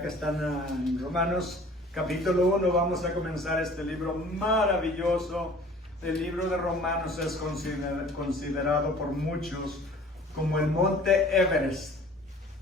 Que están en Romanos capítulo 1. Vamos a comenzar este libro maravilloso. El libro de Romanos es considerado por muchos como el monte Everest.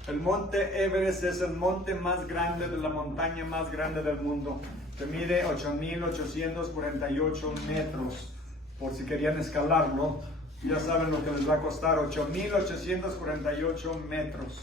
El monte Everest es el monte más grande de la montaña más grande del mundo, que mide 8.848 metros. Por si querían escalarlo, ya saben lo que les va a costar: 8.848 metros.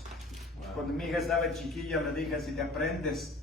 Cuando mi hija estaba chiquilla, le dije: si te aprendes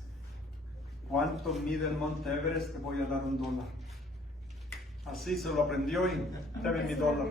cuánto mide el monte Everest, te voy a dar $1. Así se lo aprendió y dame mi $1.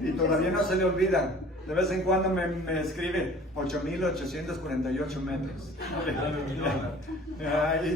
Y todavía no se le olvida. De vez en cuando me escribe 8.848 metros.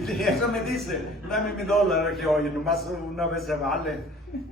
Y eso me dice: dame mi $1, que oye, nomás una vez se vale.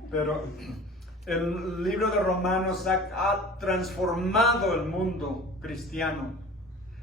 Pero el libro de Romanos ha transformado el mundo cristiano.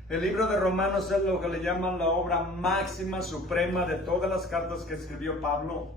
El libro de Romanos es lo que le llaman la obra máxima, suprema de todas las cartas que escribió Pablo.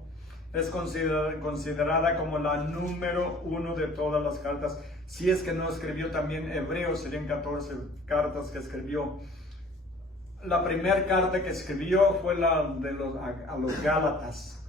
Es considerada como la número 1 de todas las cartas. Si es que no escribió también Hebreos, serían 14 cartas que escribió. La primera carta que escribió fue la de a los Gálatas.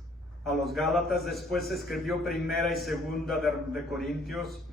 A los Gálatas. Después escribió primera y segunda de Corintios,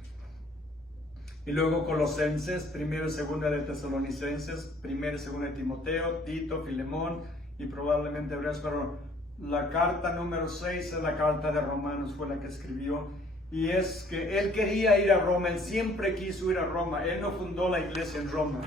y luego Colosenses, primera y segunda de Tesalonicenses, primera y segunda de Timoteo, Tito, Filemón y probablemente Hebreos. Pero la carta número 6 es la carta de Romanos, fue la que escribió. Y es que él quería ir a Roma, él siempre quiso ir a Roma. Él no fundó la iglesia en Roma.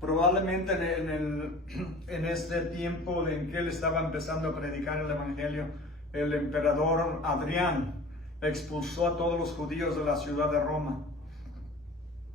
Probablemente en este tiempo en que él estaba empezando a predicar el evangelio, el emperador Adrián expulsó a todos los judíos de la ciudad de Roma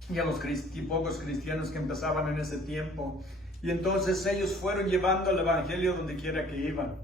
y a los pocos cristianos que empezaban en ese tiempo. Y entonces ellos fueron llevando el evangelio donde quiera que iban.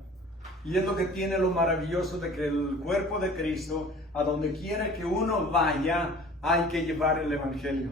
Y es lo que tiene lo maravilloso de que el cuerpo de Cristo, a donde quiera que uno vaya, hay que llevar el evangelio.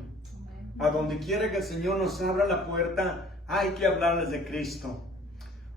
A donde quiera que el Señor nos abra la puerta, hay que hablarles de Cristo.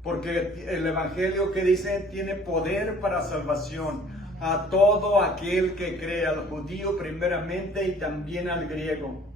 Porque el evangelio, que dice, tiene poder para salvación a todo aquel que cree, al judío primeramente y también al griego.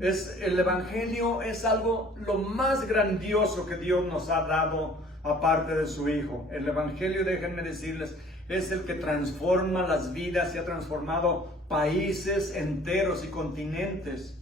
El evangelio es algo lo más grandioso que Dios nos ha dado, aparte de su Hijo. El evangelio, déjenme decirles, es el que transforma las vidas y ha transformado países enteros y continentes.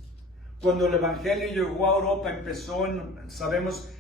Cuando el evangelio llegó a Europa,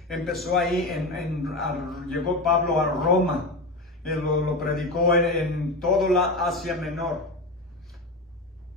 empezó ahí, llegó Pablo a Roma. Él lo predicó en toda la Asia Menor.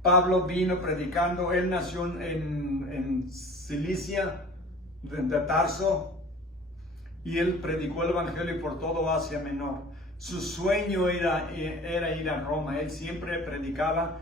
Pablo vino predicando. Él nació en Cilicia, de Tarso, y él predicó el evangelio por todo Asia Menor. Su sueño era ir a Roma. Él siempre predicaba,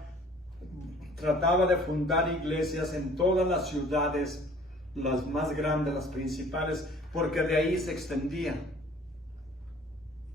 trataba de fundar iglesias en todas las ciudades, las más grandes, las principales, porque de ahí se extendía.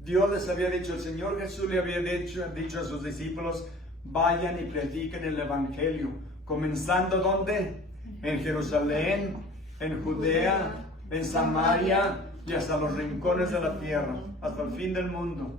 Dios les había dicho, el Señor Jesús le había dicho a sus discípulos: vayan y prediquen el evangelio, comenzando ¿dónde? En Jerusalén, en Judea, en Samaria y hasta los rincones de la tierra, hasta el fin del mundo.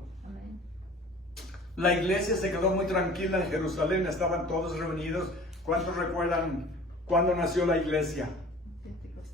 La iglesia se quedó muy tranquila en Jerusalén, estaban todos reunidos. ¿Cuántos recuerdan cuándo nació la iglesia?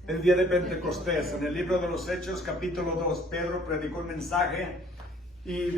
El día de Pentecostés. En el libro de los Hechos, capítulo 2, Pedro predicó un mensaje y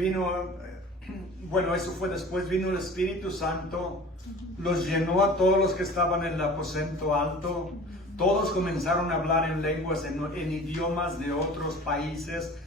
eso fue después, vino el Espíritu Santo, los llenó a todos los que estaban en el aposento alto. Todos comenzaron a hablar en lenguas, en idiomas de otros países.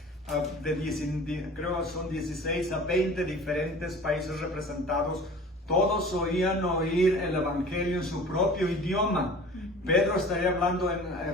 Creo son 16 a 20 diferentes países representados. Todos oían oír el evangelio en su propio idioma. Pedro estaría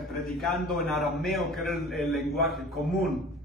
predicando en arameo, que era el lenguaje común.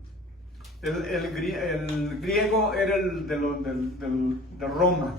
El griego era el de Roma,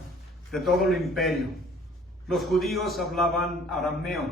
de todo el imperio. Los judíos hablaban arameo,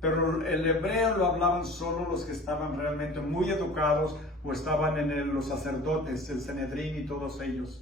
pero el hebreo lo hablaban solo los que estaban realmente muy educados o estaban los sacerdotes, el Sanedrín y todos ellos.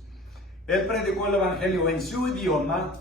Él predicó el evangelio en su idioma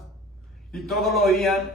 y todos lo oían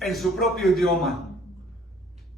en su propio idioma.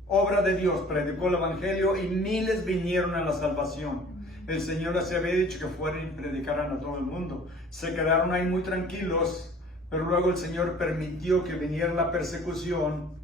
Obra de Dios, predicó el evangelio y miles vinieron a la salvación. El Señor les había dicho que fueran y predicaran a todo el mundo. Se quedaron ahí muy tranquilos, pero luego el Señor permitió que viniera la persecución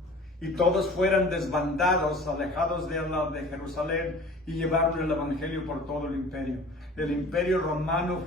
y todos fueran desbandados, alejados de Jerusalén, y llevaron el evangelio por todo el imperio. El imperio romano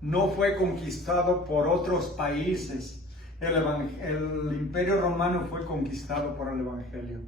no fue conquistado por otros países. El imperio romano fue conquistado por el evangelio.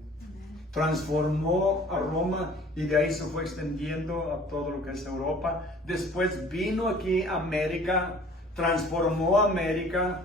Transformó a Roma y de ahí se fue extendiendo a todo lo que es Europa. Después vino aquí a América, transformó América,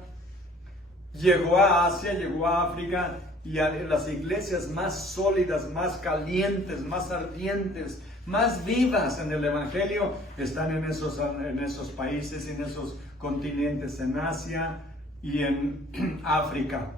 llegó a Asia, llegó a África, y las iglesias más sólidas, más calientes, más ardientes, más vivas en el evangelio están en esos países, en esos continentes, en Asia y en África.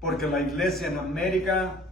Porque la iglesia en América,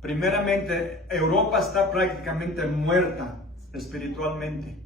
primeramente, Europa está prácticamente muerta espiritualmente.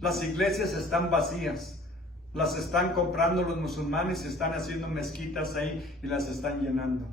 Las iglesias están vacías. Las están comprando los musulmanes y están haciendo mezquitas ahí y las están llenando.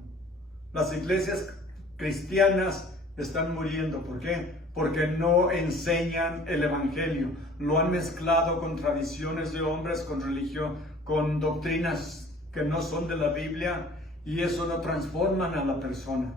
Las iglesias cristianas están muriendo. ¿Por qué? Porque no enseñan el evangelio. Lo han mezclado con tradiciones de hombres, con religión, con doctrinas que no son de la Biblia, y eso no transforman a la persona.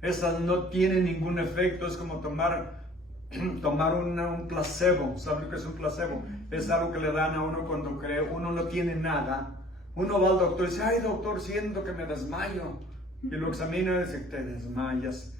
Esas no tienen ningún efecto. Es como tomar un placebo. ¿Sabe lo que es un placebo? Es algo que le dan a uno cuando cree, uno no tiene nada. Uno va al doctor y dice, ay doctor, siento que me desmayo. Y lo examina y dice, te desmayas.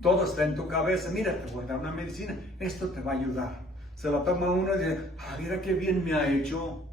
Todo está en tu cabeza. Mira, te voy a dar una medicina. Esto te va a ayudar. Se la toma uno y dice, mira qué bien me ha hecho.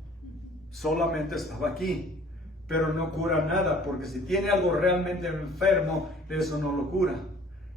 Solamente estaba aquí. Pero no cura nada, porque si tiene algo realmente enfermo, eso no lo cura.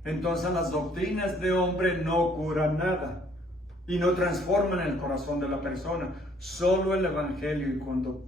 Entonces las doctrinas de hombre no curan nada y no transforman el corazón de la persona. Solo el evangelio. Y cuando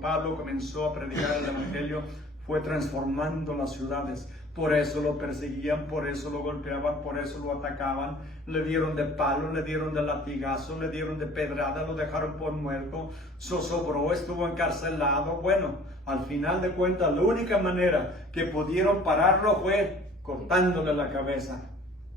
Pablo comenzó a predicar el evangelio, fue transformando las ciudades. Por eso lo perseguían, por eso lo golpeaban, por eso lo atacaban. Le dieron de palo, le dieron de latigazo, le dieron de pedrada, lo dejaron por muerto, zozobró, estuvo encarcelado. Bueno, al final de cuentas, la única manera que pudieron pararlo fue cortándole la cabeza,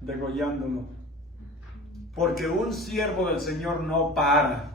degollándolo. Porque un siervo del Señor no para.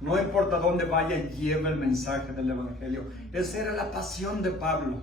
No importa dónde vaya, lleva el mensaje del evangelio. Esa era la pasión de Pablo.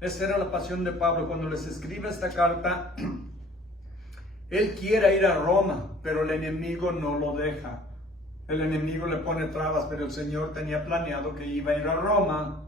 Esa era la pasión de Pablo. Cuando les escribe esta carta, él quiere ir a Roma, pero el enemigo no lo deja. El enemigo le pone trabas, pero el Señor tenía planeado que iba a ir a Roma,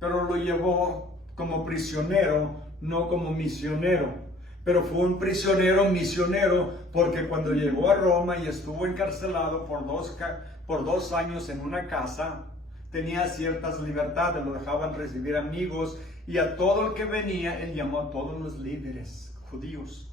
pero lo llevó como prisionero, no como misionero. Pero fue un prisionero misionero, porque cuando llegó a Roma y estuvo encarcelado por dos años en una casa, tenía ciertas libertades, lo dejaban recibir amigos, y a todo el que venía, él llamó a todos los líderes judíos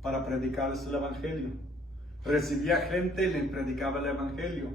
para predicarles el evangelio. Recibía gente y le predicaba el evangelio.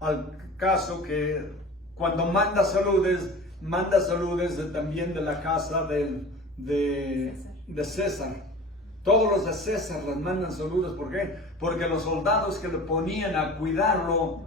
Al caso que cuando manda saludes también de la casa de César. Todos los de César les mandan saludos. ¿Por qué? Porque los soldados que le ponían a cuidarlo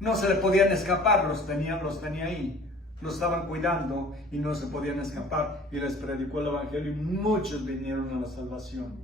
no se le podían escapar, los tenía ahí. Lo estaban cuidando y no se podían escapar. Y les predicó el evangelio y muchos vinieron a la salvación.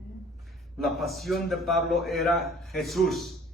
La pasión de Pablo era Jesús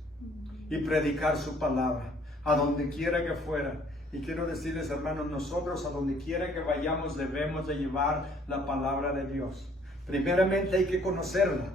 y predicar su palabra a donde quiera que fuera. Y quiero decirles, hermanos, nosotros a donde quiera que vayamos debemos de llevar la palabra de Dios. Primeramente hay que conocerla.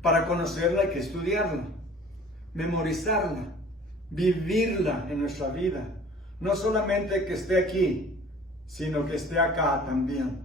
Para conocerla hay que estudiarla, memorizarla, vivirla en nuestra vida. No solamente que esté aquí, sino que esté acá también.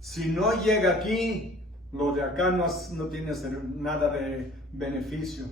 Si no llega aquí, lo de acá no tiene nada de beneficio.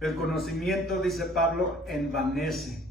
El conocimiento, dice Pablo, envanece,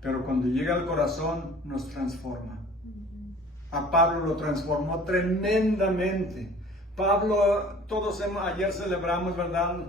pero cuando llega al corazón nos transforma. A Pablo lo transformó tremendamente. Pablo, ayer celebramos, ¿verdad?,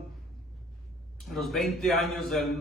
los 20 años del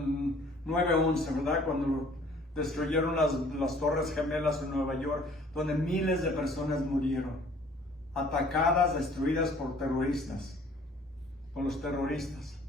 9/11, ¿verdad?, cuando destruyeron las Torres Gemelas en Nueva York, donde miles de personas murieron, atacadas, destruidas por los terroristas.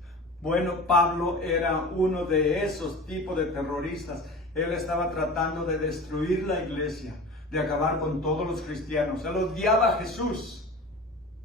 Bueno, Pablo era uno de esos tipos de terroristas. Él estaba tratando de destruir la iglesia, de acabar con todos los cristianos. Él odiaba a Jesús,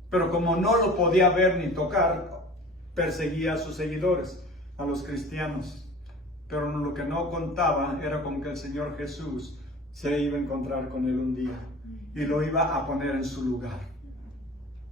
pero como no lo podía ver ni tocar, perseguía a sus seguidores, a los cristianos. Pero lo que no contaba era con que el Señor Jesús se iba a encontrar con él un día y lo iba a poner en su lugar.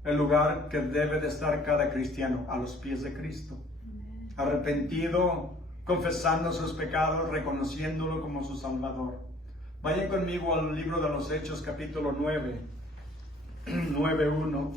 El lugar que debe de estar cada cristiano, a los pies de Cristo. Arrepentido, confesando sus pecados, reconociéndolo como su Salvador. Vayan conmigo al libro de los Hechos, capítulo 9:1.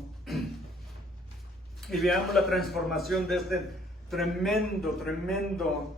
Y veamos la transformación de este tremendo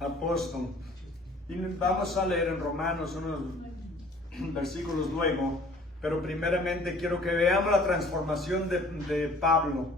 apóstol. Y vamos a leer en Romanos unos versículos luego, pero primeramente quiero que veamos la transformación de Pablo.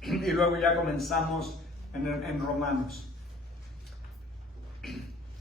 Y luego ya comenzamos en Romanos.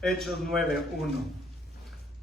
Hechos 9:1.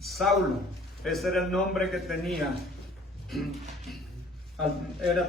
Saulo, ese era el nombre que tenía.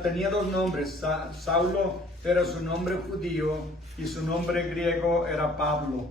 Tenía dos nombres. Saulo era su nombre judío y su nombre griego era Pablo.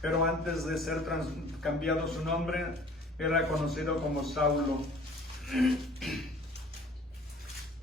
Pero antes de ser cambiado su nombre, era conocido como Saulo.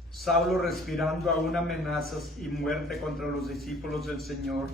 Saulo, respirando aún amenazas y muerte contra los discípulos del Señor,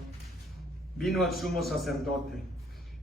vino al sumo sacerdote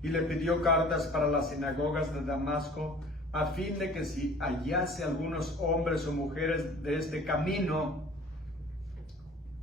y le pidió cartas para las sinagogas de Damasco, a fin de que si hallase algunos hombres o mujeres de este camino.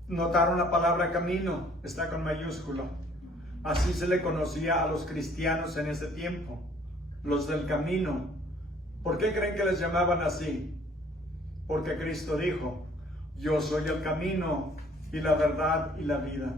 Notaron la palabra camino, está con mayúscula. Así se le conocía a los cristianos en ese tiempo, los del camino. ¿Por qué creen que les llamaban así? Porque Cristo dijo: yo soy el camino y la verdad y la vida,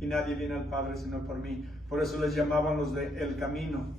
y nadie viene al Padre sino por mí. Por eso les llamaban los de el camino.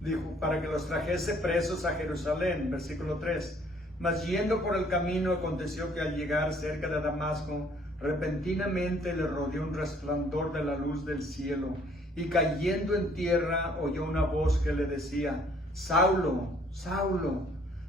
Dijo, para que los trajese presos a Jerusalén, versículo 3. Mas yendo por el camino, aconteció que al llegar cerca de Damasco, repentinamente le rodeó un resplandor de la luz del cielo, y cayendo en tierra oyó una voz que le decía: Saulo, Saulo,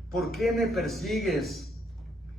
¿por qué me persigues?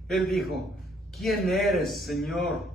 Él dijo: ¿quién eres, Señor?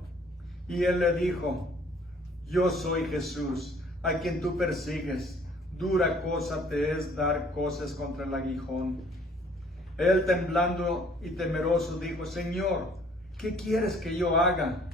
Y él le dijo: yo soy Jesús, a quien tú persigues. Dura cosa te es dar coces contra el aguijón. Él, temblando y temeroso, dijo: Señor, ¿qué quieres que yo haga?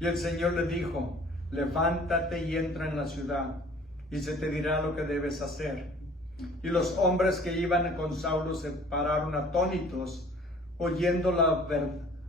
Y el Señor le dijo: levántate y entra en la ciudad, y se te dirá lo que debes hacer. Y los hombres que iban con Saulo se pararon atónitos, oyendo a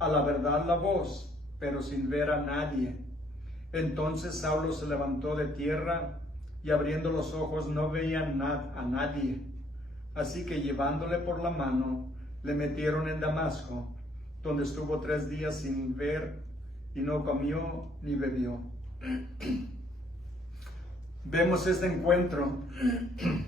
la verdad la voz, pero sin ver a nadie. Entonces Saulo se levantó de tierra, y abriendo los ojos no veía a nadie. Así que llevándole por la mano, le metieron en Damasco, donde estuvo 3 días sin ver, y no comió ni bebió. Vemos este encuentro.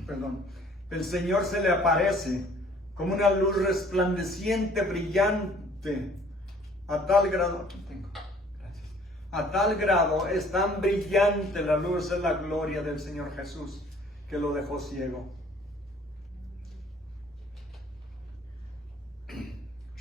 Perdón. El Señor se le aparece como una luz resplandeciente, brillante, a tal grado. A tal grado es tan brillante la luz de la gloria del Señor Jesús, que lo dejó ciego.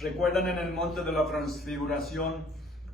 ¿Recuerdan en el monte de la transfiguración?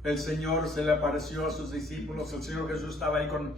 El Señor se le apareció a sus discípulos. El Señor Jesús estaba ahí con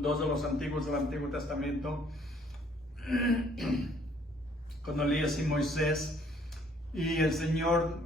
2 de los antiguos del Antiguo Testamento, con Elías y Moisés, y el Señor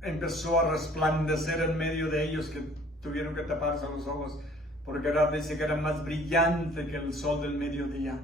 empezó a resplandecer en medio de ellos, que tuvieron que taparse los ojos, porque dice que era más brillante que el sol del mediodía.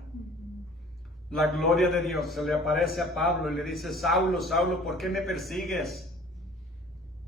La gloria de Dios se le aparece a Pablo y le dice: Saulo, Saulo, ¿por qué me persigues?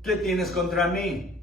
¿Qué tienes contra mí?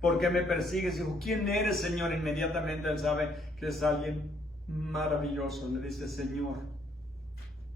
¿Por qué me persigues? Dijo: ¿quién eres, Señor? Inmediatamente él sabe que es alguien maravilloso. Le dice: Señor,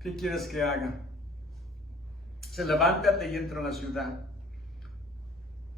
¿qué quieres que haga? Se levántate y entra a la ciudad,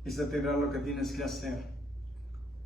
y se te dirá lo que tienes que hacer.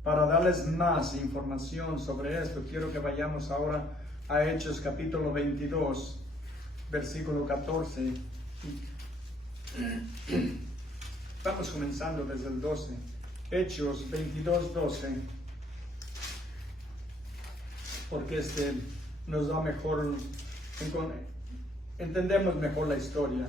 Para darles más información sobre esto, quiero que vayamos ahora a Hechos capítulo 22, versículo 14. Estamos comenzando desde el 12. Hechos 22, 12. Porque nos da mejor, entendemos mejor la historia.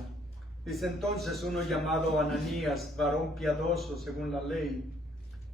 Dice: entonces uno llamado Ananías, varón piadoso según la ley,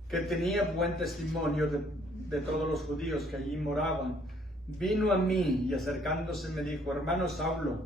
que tenía buen testimonio de todos los judíos que allí moraban, vino a mí y acercándose me dijo: hermano Saulo,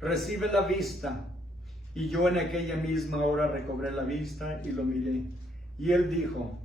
recibe la vista. Y yo en aquella misma hora recobré la vista y lo miré. Y él dijo: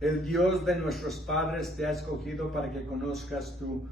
el Dios de nuestros padres te ha escogido para que conozcas tú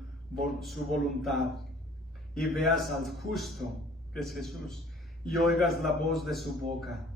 su voluntad, y veas al justo, que es Jesús, y oigas la voz de su boca,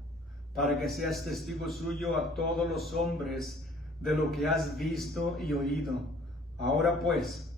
para que seas testigo suyo a todos los hombres de lo que has visto y oído. Ahora pues,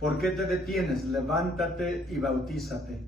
¿por qué te detienes? Levántate y bautízate,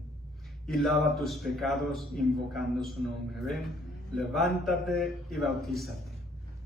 y lava tus pecados invocando su nombre. ¿Ven? Levántate y bautízate.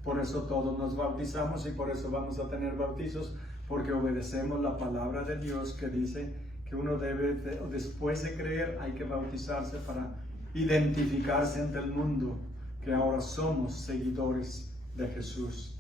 Por eso todos nos bautizamos y por eso vamos a tener bautizos, porque obedecemos la palabra de Dios que dice que uno debe, después de creer, hay que bautizarse para identificarse ante el mundo, que ahora somos seguidores de Jesús.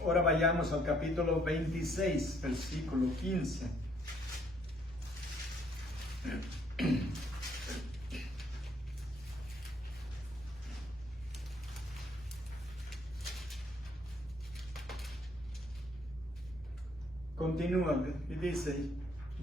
Ahora vayamos al capítulo 26, versículo 15. Continúa y dice: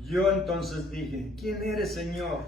yo entonces dije, ¿quién eres, Señor?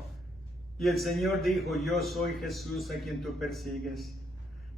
Y el Señor dijo, yo soy Jesús a quien tú persigues.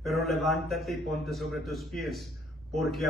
Pero levántate y ponte sobre tus pies, porque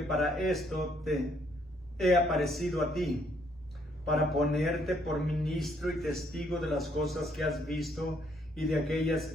para esto te he aparecido a ti, para ponerte por ministro y testigo de las cosas que has visto y de aquellas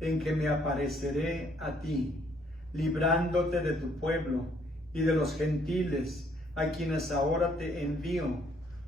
en que me apareceré a ti, librándote de tu pueblo y de los gentiles, a quienes ahora te envío,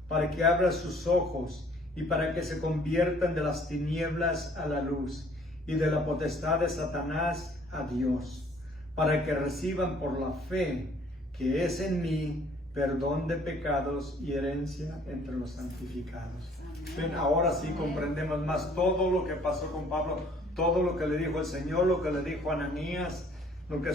para que abras sus ojos y para que se conviertan de las tinieblas a la luz y de la potestad de Satanás a Dios, para que reciban por la fe que es en mí perdón de pecados y herencia entre los santificados. Ven, ahora sí comprendemos más todo lo que pasó con Pablo, todo lo que le dijo el Señor, lo que le dijo a Ananías, lo que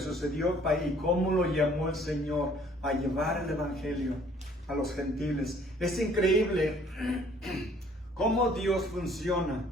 sucedió y cómo lo llamó el Señor a llevar el evangelio a los gentiles. Es increíble cómo Dios funciona.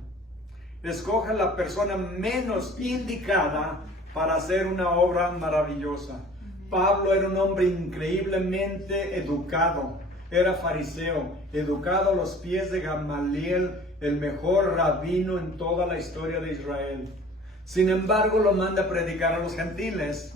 Escoge a la persona menos indicada para hacer una obra maravillosa. Pablo era un hombre increíblemente educado, era fariseo, educado a los pies de Gamaliel, el mejor rabino en toda la historia de Israel. Sin embargo, lo manda a predicar a los gentiles.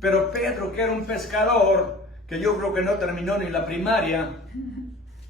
Pero Pedro, que era un pescador, que yo creo que no terminó ni la primaria,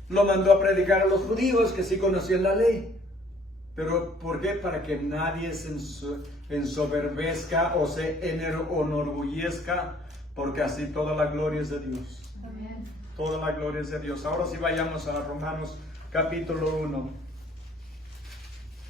lo mandó a predicar a los judíos, que sí conocían la ley. Pero ¿por qué? Para que nadie se ensoberbezca o se enorgullezca, porque así toda la gloria es de Dios. Amén. Toda la gloria es de Dios. Ahora sí vayamos a Romanos capítulo 1.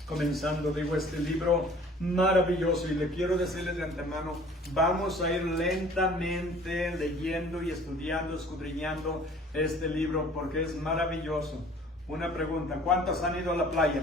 Comenzando, este libro maravilloso, y le quiero decirles de antemano, vamos a ir lentamente leyendo y estudiando, escudriñando este libro, porque es maravilloso. Una pregunta: ¿cuántos han ido a la playa?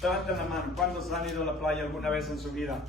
Levanten la mano. ¿Cuántos han ido a la playa alguna vez en su vida?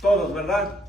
Todos, ¿verdad?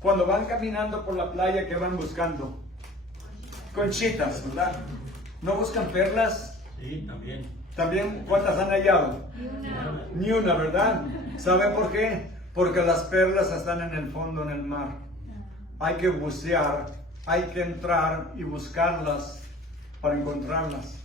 Cuando van caminando por la playa, ¿qué van buscando? Conchitas, ¿verdad? ¿No buscan perlas? Sí, también. ¿También? ¿Cuántas han hallado? Ni una, ¿verdad? ¿Sabe por qué? Porque las perlas están en el fondo, en el mar. Hay que bucear, hay que entrar y buscarlas para encontrarlas.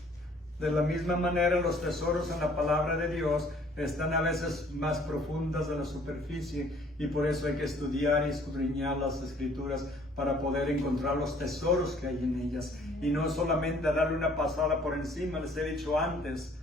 De la misma manera, los tesoros en la palabra de Dios están a veces más profundas de la superficie, y por eso hay que estudiar y escudriñar las escrituras para poder encontrar los tesoros que hay en ellas, y no solamente darle una pasada por encima. Les he dicho antes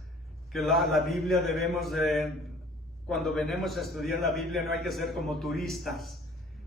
que la Biblia debemos de, cuando venimos a estudiar la Biblia, no hay que ser como turistas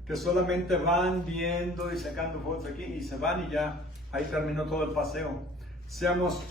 que solamente van viendo y sacando fotos aquí y se van y ya, ahí terminó todo el paseo. Seamos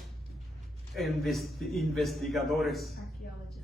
investigadores,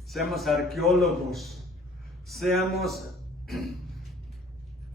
seamos arqueólogos, seamos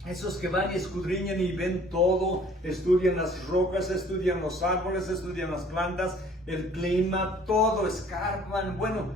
esos que van y escudriñan y ven todo, estudian las rocas, estudian los árboles, estudian las plantas, el clima, todo, escarban, bueno,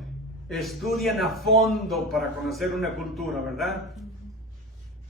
estudian a fondo para conocer una cultura, ¿verdad?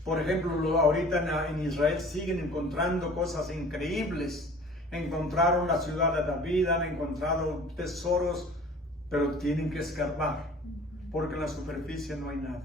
Por ejemplo, ahorita en Israel siguen encontrando cosas increíbles. Encontraron la ciudad de David, han encontrado tesoros, pero tienen que escarbar, porque en la superficie no hay nada.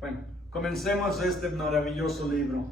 Bueno, comencemos este maravilloso libro.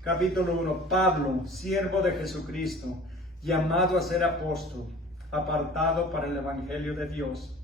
Capítulo 1. Pablo, siervo de Jesucristo, llamado a ser apóstol, apartado para el evangelio de Dios,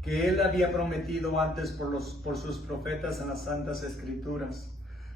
que él había prometido antes por sus profetas en las santas escrituras,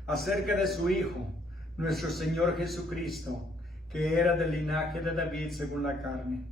acerca de su Hijo, nuestro Señor Jesucristo, que era del linaje de David según la carne,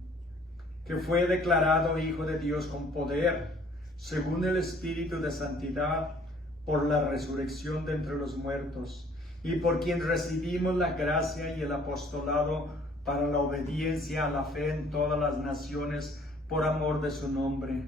que fue declarado Hijo de Dios con poder, según el Espíritu de santidad, por la resurrección de entre los muertos, y por quien recibimos la gracia y el apostolado para la obediencia a la fe en todas las naciones por amor de su nombre,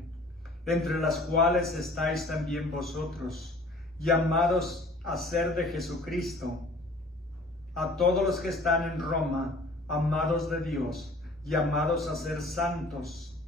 entre las cuales estáis también vosotros, llamados a ser de Jesucristo, a todos los que están en Roma, amados de Dios, llamados a ser santos,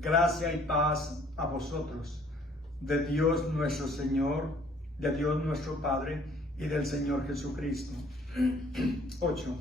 gracia y paz a vosotros, de Dios nuestro Señor, de Dios nuestro Padre y del Señor Jesucristo. 8.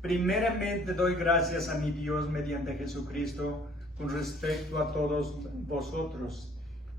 Primeramente doy gracias a mi Dios mediante Jesucristo con respecto a todos vosotros,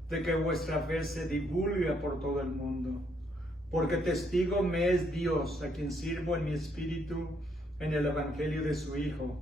de que vuestra fe se divulgue por todo el mundo, porque testigo me es Dios, a quien sirvo en mi espíritu en el evangelio de su Hijo,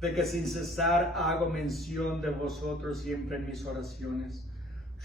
de que sin cesar hago mención de vosotros siempre en mis oraciones,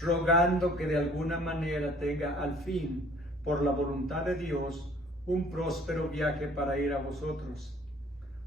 rogando que de alguna manera tenga al fin, por la voluntad de Dios, un próspero viaje para ir a vosotros,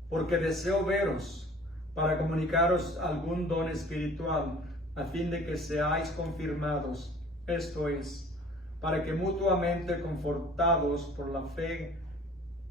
porque deseo veros, para comunicaros algún don espiritual, a fin de que seáis confirmados, esto es, para que mutuamente confortados por la fe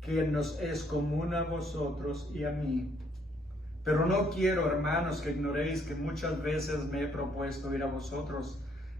que nos es común a vosotros y a mí. Pero no quiero, hermanos, que ignoréis que muchas veces me he propuesto ir a vosotros,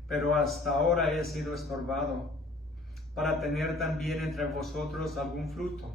pero hasta ahora he sido estorbado, para tener también entre vosotros algún fruto,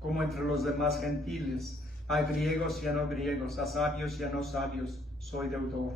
como entre los demás gentiles, a griegos y a no griegos, a sabios y a no sabios, soy deudor.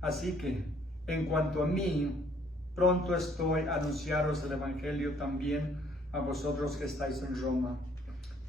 Así que, en cuanto a mí, pronto estoy a anunciaros el Evangelio también a vosotros que estáis en Roma,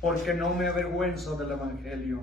porque no me avergüenzo del Evangelio,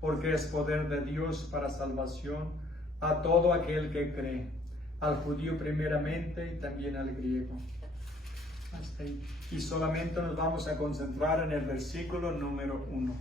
porque es poder de Dios para salvación a todo aquel que cree, al judío primeramente y también al griego. Hasta ahí. Y solamente nos vamos a concentrar en el versículo número 1.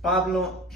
Pablo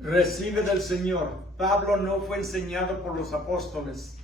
recibe del Señor. Pablo no fue enseñado por los apóstoles.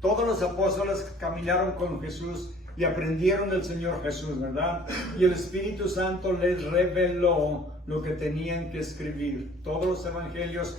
Todos los apóstoles caminaron con Jesús y aprendieron del Señor Jesús, ¿verdad? Y el Espíritu Santo les reveló lo que tenían que escribir. Todos los evangelios,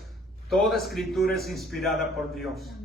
toda escritura es inspirada por Dios.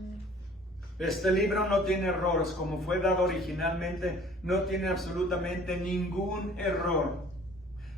Este libro no tiene errores, como fue dado originalmente, no tiene absolutamente ningún error.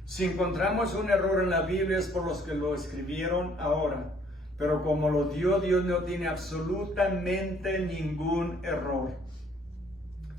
Si encontramos un error en la Biblia es por los que lo escribieron ahora, pero como lo dio Dios, no tiene absolutamente ningún error.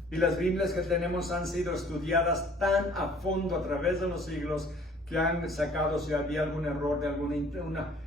Y las Biblias que tenemos han sido estudiadas tan a fondo a través de los siglos que han sacado si había algún error de alguna...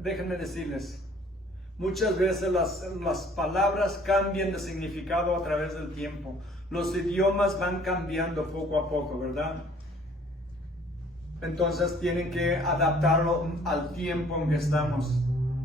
déjenme decirles, muchas veces las palabras cambian de significado a través del tiempo. Los idiomas van cambiando poco a poco, ¿verdad? Entonces tienen que adaptarlo al tiempo en que estamos.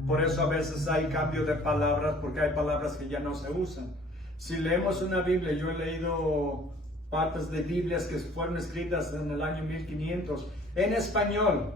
Por eso a veces hay cambio de palabras, porque hay palabras que ya no se usan. Si leemos una Biblia, yo he leído partes de Biblias que fueron escritas en el año 1500 en español.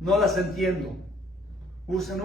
No las entiendo. Usan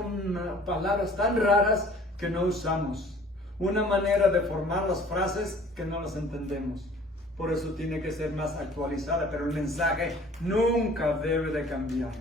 palabras tan raras que no usamos. Una manera de formar las frases que no las entendemos. Por eso tiene que ser más actualizada, pero el mensaje nunca debe de cambiar.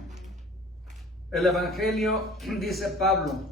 El Evangelio, dice Pablo,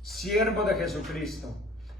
siervo de Jesucristo.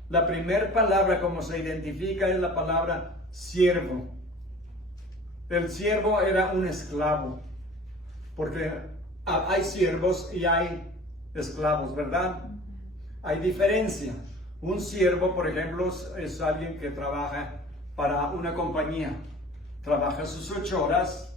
La primera palabra como se identifica es la palabra siervo. El siervo era un esclavo, porque hay siervos y hay esclavos, ¿verdad? Hay diferencia. Un siervo, por ejemplo, es alguien que trabaja para una compañía. Trabaja sus 8 horas,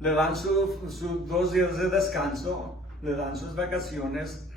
le dan sus 2 días de descanso, le dan sus vacaciones,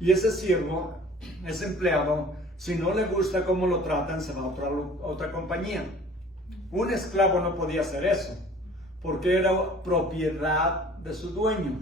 y ese siervo, ese empleado, si no le gusta cómo lo tratan, se va a otra compañía. Un esclavo no podía hacer eso, porque era propiedad de su dueño,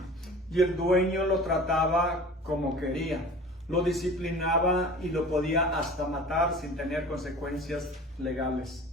y el dueño lo trataba como quería, lo disciplinaba y lo podía hasta matar sin tener consecuencias legales.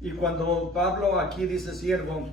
Y cuando Pablo aquí dice siervo,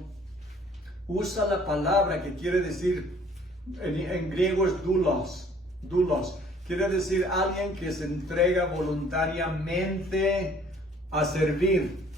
usa la palabra que quiere decir, en griego es doulos, quiere decir alguien que se entrega voluntariamente a servir.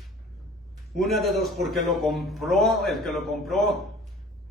Una de dos, porque lo compró, el que lo compró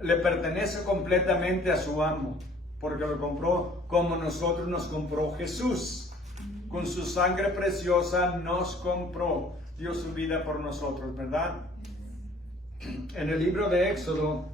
le pertenece completamente a su amo, porque lo compró como nosotros nos compró Jesús. Con su sangre preciosa nos compró, dio su vida por nosotros, ¿verdad? En el libro de Éxodo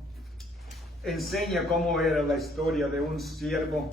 enseña cómo era la historia de un siervo.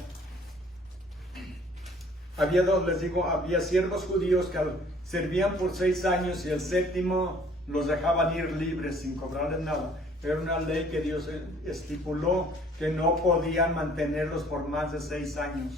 Había siervos judíos que servían por 6 años y el séptimo los dejaban ir libres sin cobrarles nada. Era una ley que Dios estipuló que no podían mantenerlos por más de 6 años.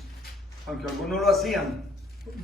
Aunque algunos lo hacían,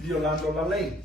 violando la ley.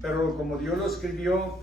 Pero como Dios lo escribió,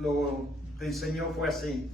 lo diseñó, fue así.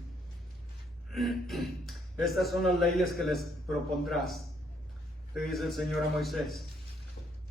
Estas son las leyes que les propondrás. Le dice el Señor a Moisés: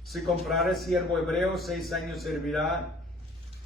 si comprares siervo hebreo, 6 años servirá,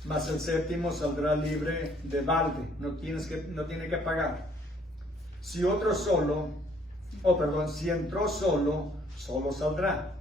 mas el séptimo saldrá libre de balde, no tiene que pagar. Si entró solo saldrá.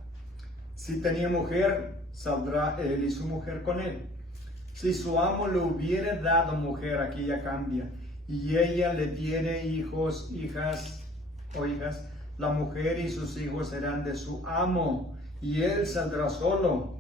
Si tenía mujer, saldrá él y su mujer con él. Si su amo le hubiere dado mujer, aquí ya cambia, y ella le diere hijos, hijas o hijas, la mujer y sus hijos serán de su amo, y él saldrá solo.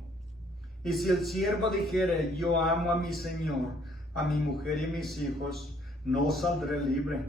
Y si el siervo dijere: yo amo a mi señor, a mi mujer y mis hijos, no saldré libre.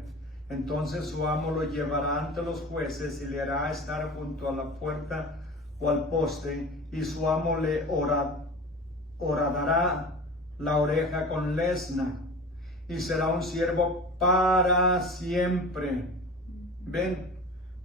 Entonces su amo lo llevará ante los jueces y le hará estar junto a la puerta o al poste, y su amo le horadará la oreja con lesna, y será un siervo para siempre. ¿Ven?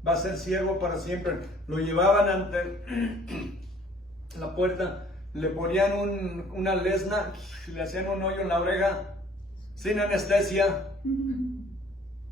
Va a ser siervo para siempre. Lo llevaban ante la puerta, le ponían una lesna, le hacían un hoyo en la oreja, sin anestesia.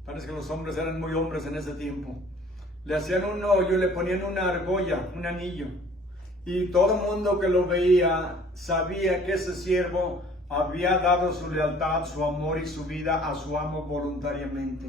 Parece que los hombres eran muy hombres en ese tiempo. Le hacían un hoyo, le ponían una argolla, un anillo. Y todo el mundo que lo veía sabía que ese siervo había dado su lealtad, su amor y su vida a su amo voluntariamente.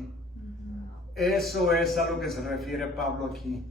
Eso es a lo que se refiere Pablo aquí.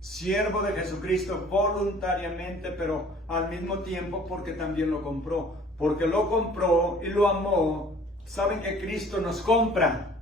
Siervo de Jesucristo voluntariamente, pero al mismo tiempo porque también lo compró. Porque lo compró y lo amó. Saben que Cristo nos compra.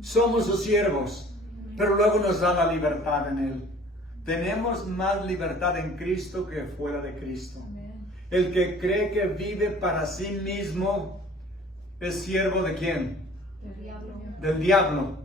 Somos sus siervos, pero luego nos da la libertad en Él. Tenemos más libertad en Cristo que fuera de Cristo. El que cree que vive para sí mismo es siervo ¿de quién? Del diablo. Del diablo.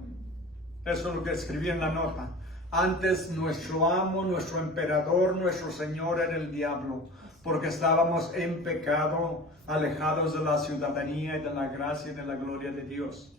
Eso es lo que escribí en la nota. Antes nuestro amo, nuestro emperador, nuestro Señor era el diablo, porque estábamos en pecado, alejados de la ciudadanía y de la gracia y de la gloria de Dios.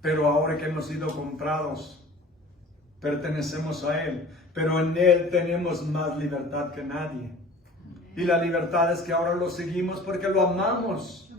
Pero ahora que hemos sido comprados, pertenecemos a Él, pero en Él tenemos más libertad que nadie. Y la libertad es que ahora lo seguimos porque lo amamos.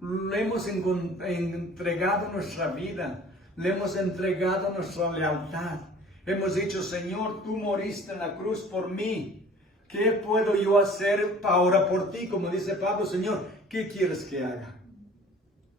Le hemos entregado nuestra vida, le hemos entregado nuestra lealtad. Hemos dicho: Señor, tú moriste en la cruz por mí. ¿Qué puedo yo hacer ahora por ti? Como dice Pablo: Señor, ¿qué quieres que haga?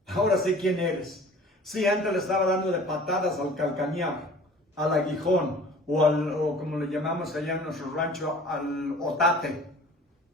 Ahora sé quién eres. Si antes le estaba dando de patadas al calcañar, al aguijón, o como le llamamos allá en nuestro rancho, al otate.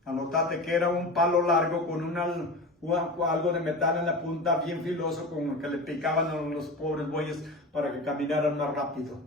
Al otate, que era un palo largo con algo de metal en la punta, bien filoso, con el que le picaban a los pobres bueyes para que caminaran más rápido.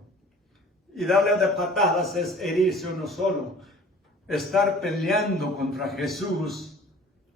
Y darle de patadas es herirse uno solo. Estar peleando contra Jesús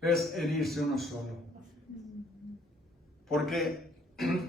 es herirse uno solo. Porque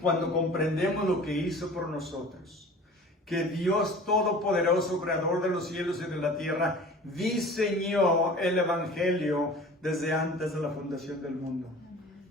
cuando comprendemos lo que hizo por nosotros, que Dios Todopoderoso, Creador de los cielos y de la tierra, diseñó el Evangelio desde antes de la fundación del mundo.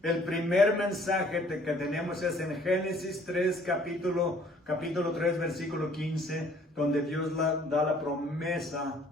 El primer mensaje que tenemos es en Génesis 3, capítulo 3, versículo 15, donde Dios da la promesa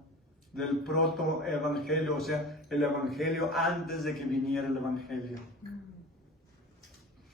del proto-evangelio, o sea, el Evangelio antes de que viniera el Evangelio.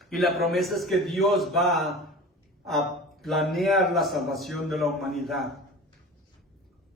Y la promesa es que Dios va a planear la salvación de la humanidad.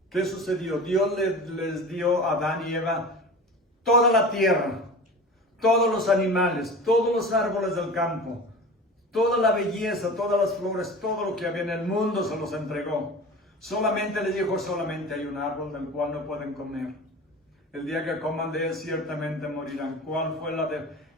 ¿Qué sucedió? Dios les dio a Adán y Eva toda la tierra, todos los animales, todos los árboles del campo, toda la belleza, todas las flores, todo lo que había en el mundo se los entregó. Solamente les dijo, solamente hay un árbol del cual no pueden comer. El día que coman de él ciertamente morirán. ¿Cuál fue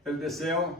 el deseo?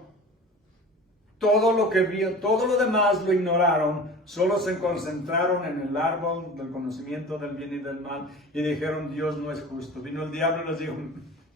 Todo lo que vio, todo lo demás lo ignoraron, solo se concentraron en el árbol del conocimiento del bien y del mal y dijeron, Dios no es justo. Vino el diablo y les dijo,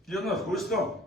Dios no es justo.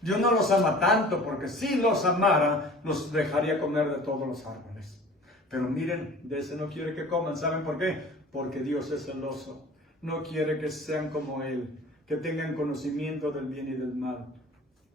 Dios no los ama tanto, porque si los amara, los dejaría comer de todos los árboles. Pero miren, de ese no quiere que coman. ¿Saben por qué? Porque Dios es celoso. No quiere que sean como Él, que tengan conocimiento del bien y del mal.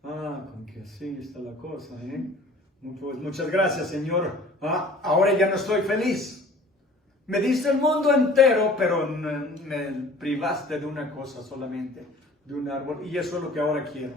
Con que así está la cosa, ¿eh? Pues muchas gracias, Señor. Ahora ya no estoy feliz. Me diste el mundo entero, pero me privaste de una cosa solamente, de un árbol. Y eso es lo que ahora quiero.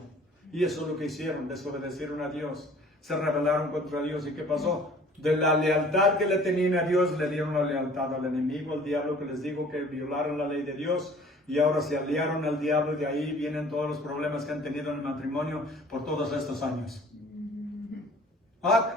Y eso es lo que hicieron, desobedecieron a Dios. Se rebelaron contra Dios. ¿Y qué pasó? De la lealtad que le tenían a Dios, le dieron la lealtad al enemigo, al diablo, que les dijo que violaron la ley de Dios. Y ahora se aliaron al diablo y de ahí vienen todos los problemas que han tenido en el matrimonio por todos estos años.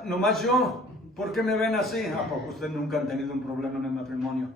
Nomás yo. ¿Por qué me ven así? Porque ustedes nunca han tenido un problema en el matrimonio.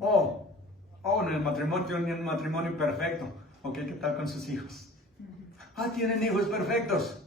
En el matrimonio tienen un matrimonio perfecto. Ok, ¿qué tal con sus hijos? ¿Tienen hijos perfectos?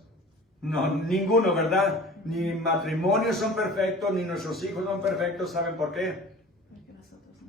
No, ninguno, ¿verdad? Ni matrimonios son perfectos, ni nuestros hijos son perfectos. ¿Saben por qué?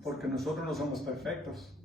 Porque nosotros no somos perfectos.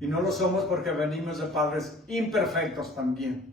Y no lo somos porque venimos de padres imperfectos también.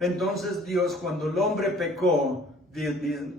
Entonces Dios, cuando el hombre pecó,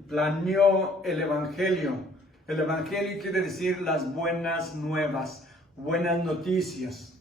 planeó el Evangelio. El Evangelio quiere decir las buenas nuevas, buenas noticias.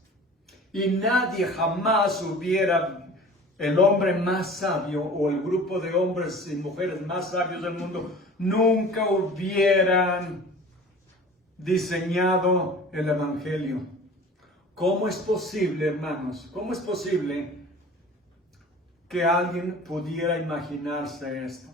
Y nadie jamás el hombre más sabio o el grupo de hombres y mujeres más sabios del mundo, nunca hubieran diseñado el Evangelio. ¿Cómo es posible, hermanos? ¿Cómo es posible que alguien pudiera imaginarse esto?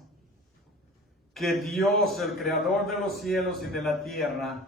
Que Dios, el creador de los cielos y de la tierra,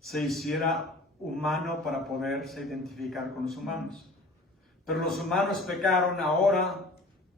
se hiciera humano para poderse identificar con los humanos. Pero los humanos pecaron, ahora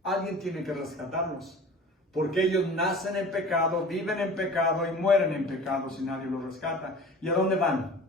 alguien tiene que rescatarlos. Porque ellos nacen en pecado, viven en pecado y mueren en pecado si nadie los rescata. ¿Y a dónde van?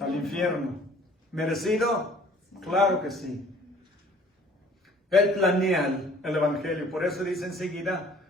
Al infierno. ¿Merecido? Claro que sí. Él planea el Evangelio. Por eso dice enseguida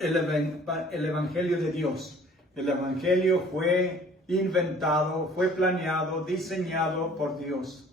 el Evangelio de Dios. El Evangelio fue inventado, fue planeado, diseñado por Dios,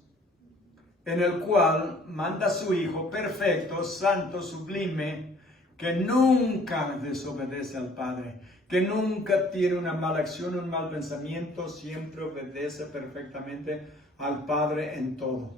en el cual manda a su Hijo perfecto, santo, sublime, que nunca desobedece al Padre, que nunca tiene una mala acción, un mal pensamiento, siempre obedece perfectamente al Padre en todo.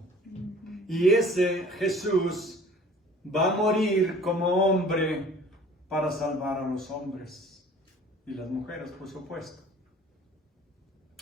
Y ese Jesús va a morir como hombre para salvar a los hombres y las mujeres, por supuesto.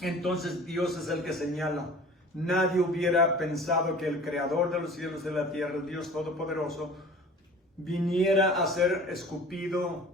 Entonces Dios es el que señala. Nadie hubiera pensado que el creador de los cielos y de la tierra, el Dios Todopoderoso, viniera a ser escupido,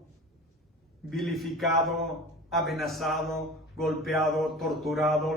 vilificado, amenazado, golpeado, torturado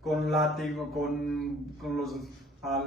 con látigo, con los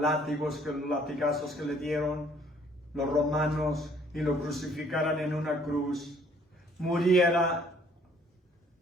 látigos, con los latigazos que le dieron los romanos y lo crucificaran en una cruz, muriera,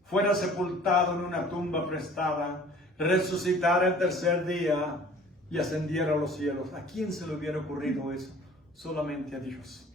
fuera sepultado en una tumba prestada, resucitara el tercer día y ascendiera a los cielos. ¿A quién se le hubiera ocurrido eso? Solamente a Dios.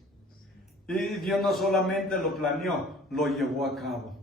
Y Dios no solamente lo planeó, lo llevó a cabo.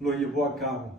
Lo llevó a cabo.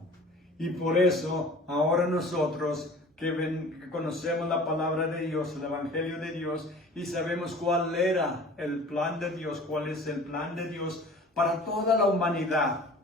Y por eso, ahora nosotros que conocemos la palabra de Dios, el Evangelio de Dios, y sabemos cuál era el plan de Dios, cuál es el plan de Dios para toda la humanidad.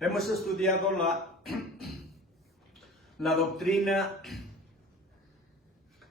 Hemos estudiado la doctrina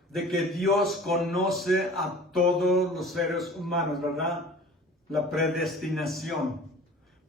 de que Dios conoce a todos los seres humanos, ¿verdad? La predestinación.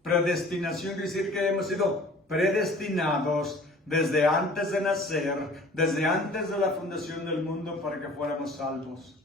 Predestinación quiere decir que hemos sido predestinados desde antes de nacer, desde antes de la fundación del mundo, para que fuéramos salvos.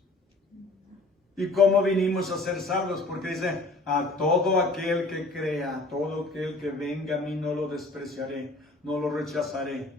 ¿Y cómo vinimos a ser salvos? Porque dice, a todo aquel que crea, a todo aquel que venga a mí no lo despreciaré, no lo rechazaré.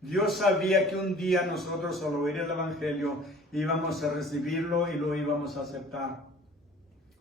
Dios sabía que un día nosotros, al oír el Evangelio, íbamos a recibirlo y lo íbamos a aceptar.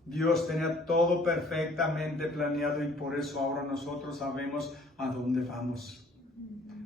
Dios tenía todo perfectamente planeado y por eso ahora nosotros sabemos a dónde vamos.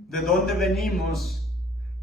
de dónde venimos,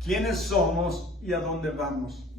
quiénes somos y a dónde vamos.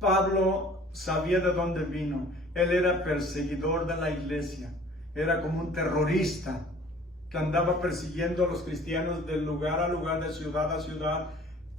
Pablo sabía de dónde vino. Él era perseguidor de la iglesia. Era como un terrorista que andaba persiguiendo a los cristianos de lugar a lugar, de ciudad a ciudad,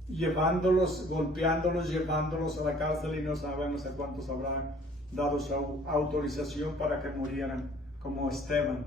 llevándolos, golpeándolos, llevándolos a la cárcel, y no sabemos a cuántos habrán dado su autorización para que murieran, como Esteban.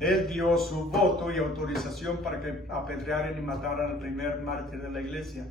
Él dio su voto y autorización para que apedrearan y mataran al primer mártir de la iglesia,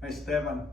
a Esteban.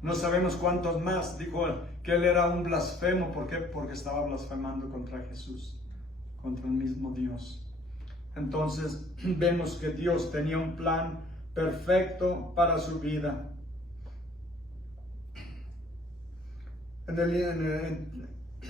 No sabemos cuántos más. Dijo que él era un blasfemo. ¿Por qué? Porque estaba blasfemando contra Jesús, contra el mismo Dios. Entonces vemos que Dios tenía un plan perfecto para su vida.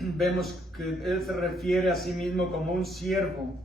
Vemos que él se refiere a sí mismo como un siervo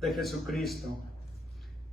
de Jesucristo,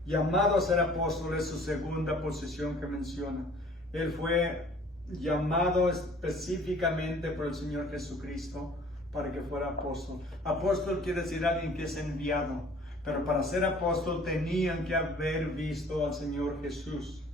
llamado a ser apóstol. Es su segunda posición que menciona. Él fue llamado específicamente por el Señor Jesucristo para que fuera apóstol. Apóstol quiere decir alguien que es enviado, pero para ser apóstol tenían que haber visto al Señor Jesús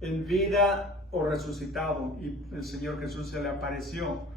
en vida o resucitado, y el Señor Jesús se le apareció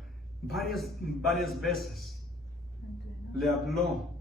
varias veces. Le habló,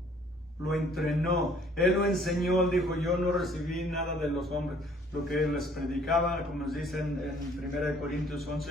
lo entrenó, Él lo enseñó. Él dijo: yo no recibí nada de los hombres. Lo que Él les predicaba, como nos dice en 1 Corintios 11,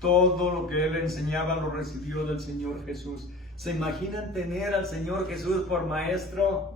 todo lo que Él enseñaba lo recibió del Señor Jesús. ¿Se imaginan tener al Señor Jesús por maestro?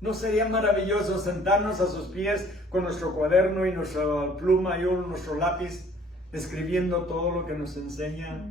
¿No sería maravilloso sentarnos a sus pies con nuestro cuaderno y nuestra pluma y nuestro lápiz, escribiendo todo lo que nos enseña?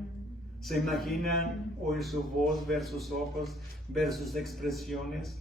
¿Se imaginan oír su voz, ver sus ojos, ver sus expresiones?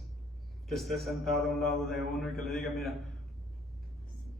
Que esté sentado a un lado de uno y que le diga: mira,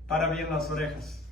para bien las orejas,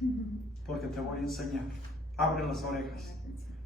porque te voy a enseñar. Abre las orejas.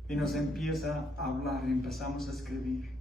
Y nos empieza a hablar y empezamos a escribir.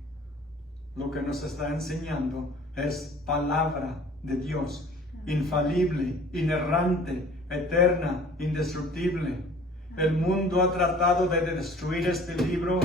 Lo que nos está enseñando es palabra de Dios, infalible, inerrante, eterna, indestructible. El mundo ha tratado de destruir este libro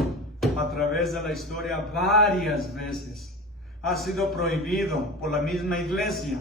a través de la historia varias veces. Ha sido prohibido por la misma iglesia.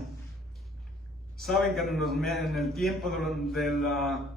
Saben que en el tiempo de la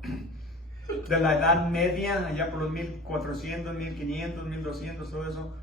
Edad Media, allá por los 1400, 1500, 1200, todo eso,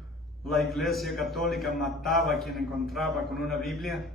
la iglesia católica mataba a quien encontraba con una Biblia.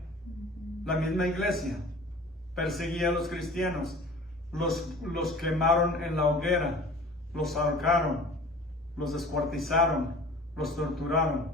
La misma iglesia perseguía a los cristianos, los quemaron en la hoguera, los ahorcaron, los descuartizaron, los torturaron,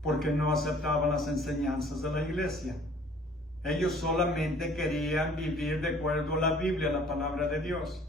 porque no aceptaban las enseñanzas de la iglesia. Ellos solamente querían vivir de acuerdo a la Biblia, la palabra de Dios.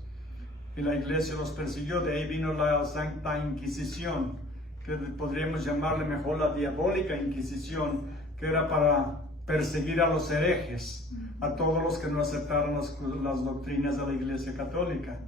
Y la iglesia los persiguió. De ahí vino la Santa Inquisición, que podríamos llamarle mejor la diabólica Inquisición, que era para perseguir a los herejes, a todos los que no aceptaron las doctrinas de la iglesia católica.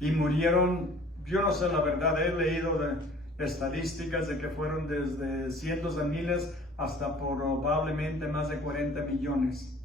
Y murieron, yo no sé la verdad, he leído de estadísticas de que fueron desde cientos de miles hasta probablemente más de 40 millones,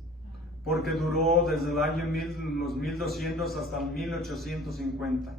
porque duró desde el año los 1200 hasta el 1850,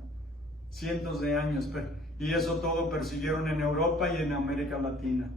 cientos de años, y eso todo persiguieron en Europa y en América Latina.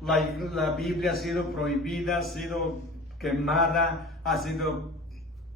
La Biblia ha sido prohibida, ha sido quemada,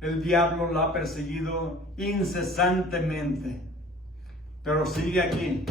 el diablo la ha perseguido incesantemente, pero sigue aquí.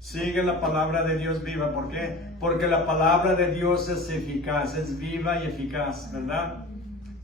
Sigue la palabra de Dios viva. ¿Por qué? Porque la palabra de Dios es eficaz, es viva y eficaz, ¿verdad?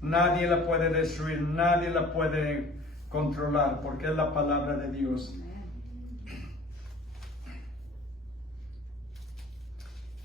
Nadie la puede destruir, nadie la puede controlar, porque es la palabra de Dios.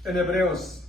En Hebreos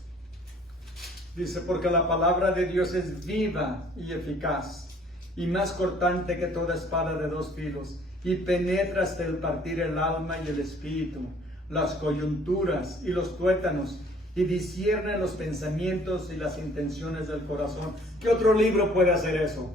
dice: porque la palabra de Dios es viva y eficaz, y más cortante que toda espada de dos filos, y penetra hasta el partir el alma y el espíritu, las coyunturas y los tuétanos, y discierne los pensamientos y las intenciones del corazón. ¿Qué otro libro puede hacer eso?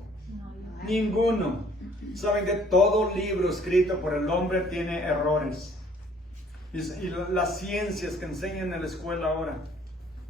Ninguno. Saben que todo libro escrito por el hombre tiene errores. Y las ciencias que enseñan en la escuela ahora,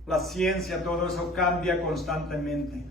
la ciencia, todo eso cambia constantemente.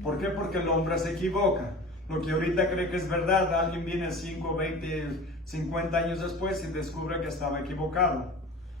¿Por qué? Porque el hombre se equivoca. Lo que ahorita cree que es verdad, alguien viene 5, 20, 50 años después y descubre que estaba equivocado.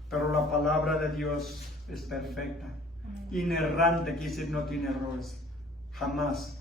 Pero la palabra de Dios es perfecta. Inerrante quiere decir no tiene errores. Jamás.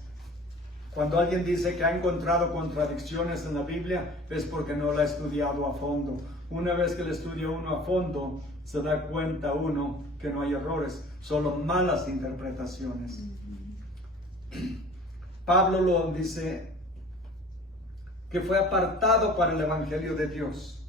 Cuando alguien dice que ha encontrado contradicciones en la Biblia, es porque no la ha estudiado a fondo. Una vez que la estudia uno a fondo, se da cuenta uno que no hay errores, solo malas interpretaciones. Pablo lo dice que fue apartado para el Evangelio de Dios.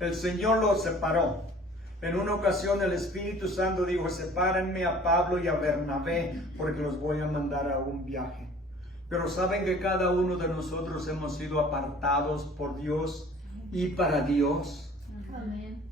El Señor lo separó. En una ocasión el Espíritu Santo dijo, sepárenme a Pablo y a Bernabé porque los voy a mandar a un viaje. Pero saben que cada uno de nosotros hemos sido apartados por Dios y para Dios. Amén.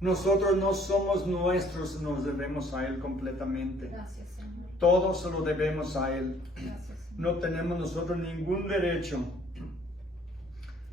Nosotros no somos nuestros, nos debemos a Él completamente. Gracias, Señor. Todo se lo debemos a Él. Gracias, Señor. No tenemos nosotros ningún derecho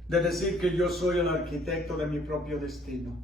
de decir que yo soy el arquitecto de mi propio destino.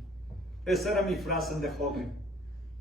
Esa era mi frase de joven.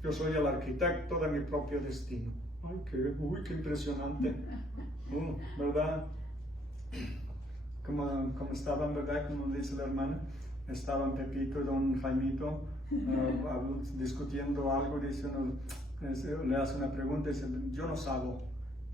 Yo soy el arquitecto de mi propio destino. Ay, qué impresionante. ¿Verdad? Como estaban, ¿verdad? Como dice la hermana. Estaban Pepito y don Jaimito discutiendo algo. Dice uno, le hace una pregunta y dice, yo no sabo.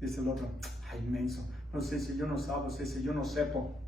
Dice el otro, ay, inmenso. No sé si yo no sabo, si yo no sepo.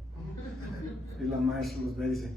Y la maestra los ve y dice,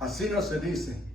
así no se dice.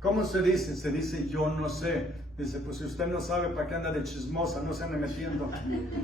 ¿Cómo se dice? Se dice yo no sé. Dice, pues si usted no sabe, ¿para qué anda de chismosa? No se ande metiendo.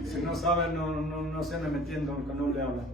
Si no sabe, no se ande metiendo cuando no le habla.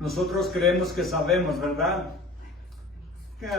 Nosotros creemos que sabemos, ¿verdad? Ya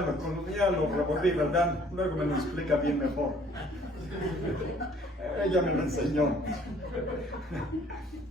lo revolví, ¿verdad? Luego me lo explica bien mejor. Ella me lo enseñó.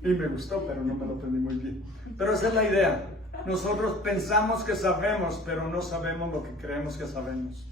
Y me gustó, pero no me lo aprendí muy bien. Pero esa es la idea. Nosotros pensamos que sabemos, pero no sabemos lo que creemos que sabemos.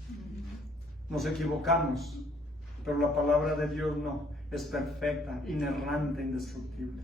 Nos equivocamos, pero la palabra de Dios no. Es perfecta, inerrante, indestructible.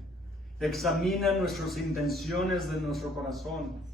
Examina nuestras intenciones de nuestro corazón.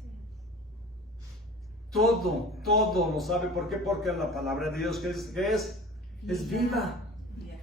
Todo lo sabe. ¿Por qué? Porque la palabra de Dios ¿qué es? Es viva.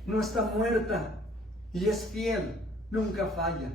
No está muerta. Y es fiel. Nunca falla.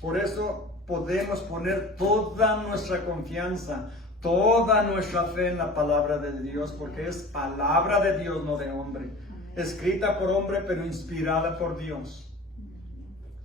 Por eso podemos poner toda nuestra confianza, toda nuestra fe en la palabra de Dios, porque es palabra de Dios, no de hombre. Escrita por hombre, pero inspirada por Dios.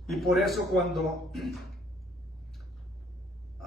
Y por eso cuando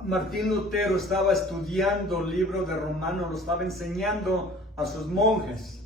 Martín Lutero estaba estudiando el libro de Romanos, lo estaba enseñando a sus monjes.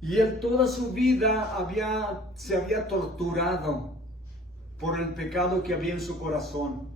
Y él toda su vida se había torturado por el pecado que había en su corazón.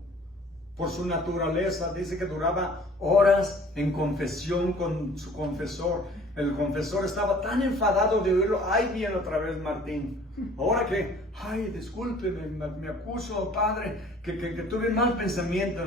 Por su naturaleza, dice que duraba horas en confesión con su confesor. El confesor estaba tan enfadado de oírlo. Ay, viene otra vez Martín. Ahora que, ay, discúlpeme, me acuso, padre, que tuve mal pensamiento.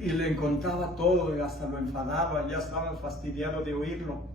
Y le contaba todo y hasta lo enfadaba. Ya estaba fastidiado de oírlo.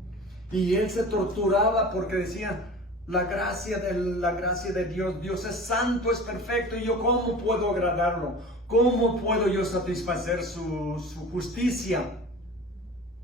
Y él se torturaba porque decía, la gracia de Dios, Dios es santo, es perfecto, y yo ¿cómo puedo agradarlo? ¿Cómo puedo yo satisfacer su justicia?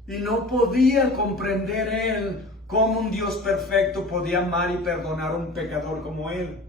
Y no podía comprender él cómo un Dios perfecto podía amar y perdonar a un pecador como él.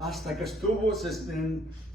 Hasta que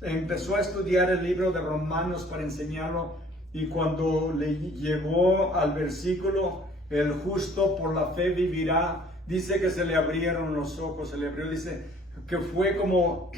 empezó a estudiar el libro de Romanos para enseñarlo, y cuando le llegó al versículo, el justo por la fe vivirá, dice que se le abrieron los ojos, dice que fue como,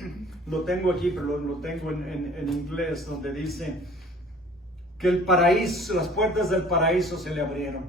lo tengo aquí, pero lo tengo en inglés, donde dice que el paraíso, las puertas del paraíso se le abrieron.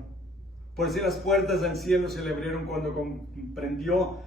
Por decir, las puertas del cielo se le abrieron cuando comprendió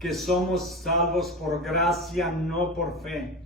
que somos salvos por gracia, no por fe.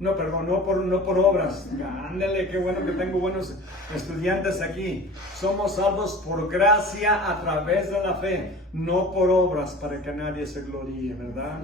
No, perdón, no por obras. Ándale, qué bueno que tengo buenos estudiantes aquí. Somos salvos por gracia a través de la fe, no por obras para que nadie se gloríe, ¿verdad?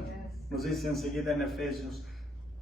Nos dice enseguida en Efesios.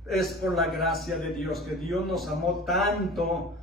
Es por la gracia de Dios, que Dios nos amó tanto,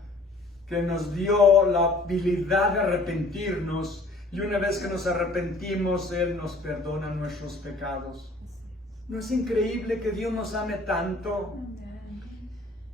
que nos dio la habilidad de arrepentirnos, y una vez que nos arrepentimos, Él nos perdona nuestros pecados. ¿No es increíble que Dios nos ame tanto?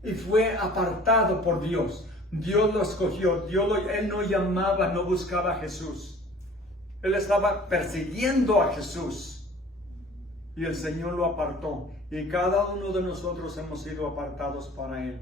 Y fue apartado por Dios. Dios lo escogió. Él no llamaba, no buscaba a Jesús. Él estaba persiguiendo a Jesús. Y el Señor lo apartó. Y cada uno de nosotros hemos sido apartados para Él.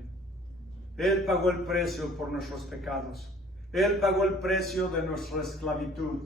Él pagó el precio por nuestros pecados. Él pagó el precio de nuestra esclavitud.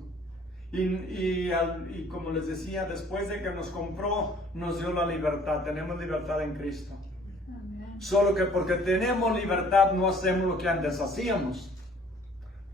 Y como les decía, después de que nos compró, nos dio la libertad. Tenemos libertad en Cristo. Solo que porque tenemos libertad no hacemos lo que antes hacíamos.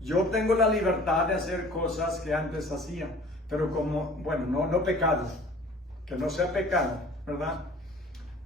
Yo tengo la libertad de hacer cosas que antes hacía, pero como, bueno, no pecado, que no sea pecado, ¿verdad?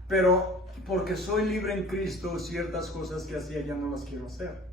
Pero porque soy libre en Cristo, ciertas cosas que hacía ya no las quiero hacer.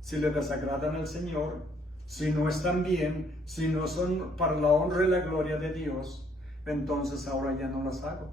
Si le desagradan al Señor, si no están bien, si no son para la honra y la gloria de Dios, entonces ahora ya no las hago.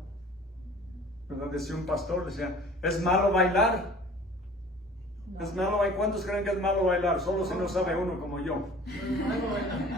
¿Verdad? Decía un pastor, decía, ¿es malo bailar? ¿Es malo bailar? ¿Cuántos creen que es malo bailar? Solo si no sabe uno como yo.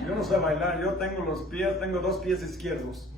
Yo no sé bailar, yo tengo dos pies izquierdos.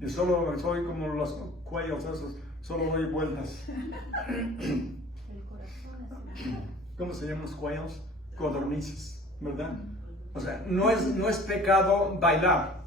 Y solo soy como los cuellos esos, solo doy vueltas. ¿Cómo se llaman los cuellos? Codornices, ¿verdad? O sea, no es pecado bailar.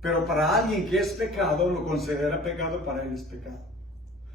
Pero para alguien que es pecado, lo considera pecado, para él es pecado.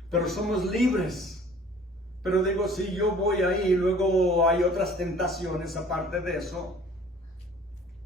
Pero somos libres. Pero digo, si yo voy ahí y luego hay otras tentaciones aparte de eso,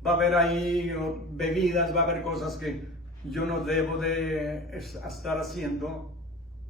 va a haber ahí bebidas, va a haber cosas que yo no debo de estar haciendo.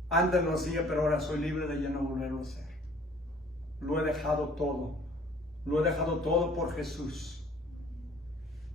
Antes lo hacía, pero ahora soy libre de ya no volverlo a hacer. Lo he dejado todo. Lo he dejado todo por Jesús.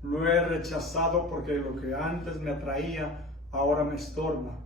Lo he rechazado porque lo que antes me atraía, ahora me estorba.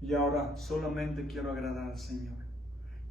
Y ahora solamente quiero agradar al Señor.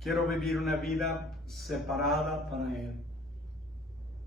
Quiero vivir una vida separada para Él.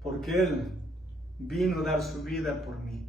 Porque Él vino a dar su vida por mí.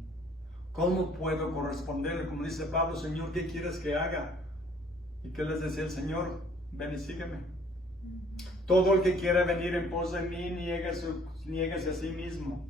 ¿Cómo puedo corresponderle? Como dice Pablo, Señor, ¿qué quieres que haga? ¿Y qué les decía el Señor? Ven y sígueme. Todo el que quiera venir en pos de mí, niéguese a sí mismo.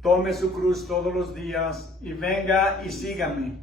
Tome su cruz todos los días y venga y sígame.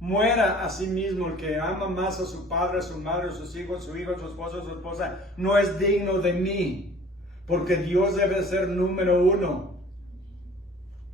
Muera a sí mismo. El que ama más a su padre, a su madre, a sus hijos, su hijo, su esposo, su esposa, no es digno de mí. Porque Dios debe ser número uno.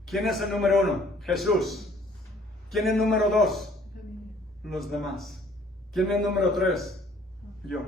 ¿Quién es el número uno? Jesús. ¿Quién es el número dos? Los demás. ¿Quién es el número tres? Yo.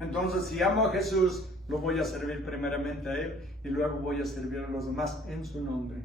Entonces, si amo a Jesús, lo voy a servir primeramente a Él y luego voy a servir a los demás en su nombre.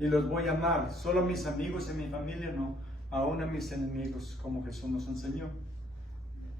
Y los voy a amar, solo a mis amigos y a mi familia no, aún a mis enemigos, como Jesús nos enseñó.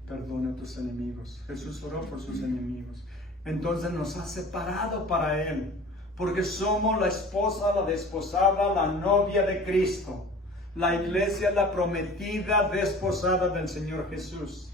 Perdona a tus enemigos. Jesús oró por sus enemigos. Entonces nos ha separado para Él, porque somos la esposa, la desposada, la novia de Cristo. La iglesia, la prometida desposada del Señor Jesús.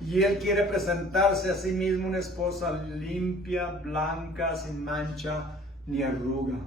Y Él quiere presentarse a sí mismo una esposa limpia, blanca, sin mancha ni arruga.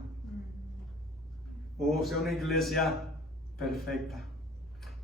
O sea, una iglesia perfecta.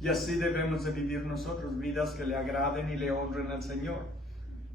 Y así debemos de vivir nosotros, vidas que le agraden y le honren al Señor.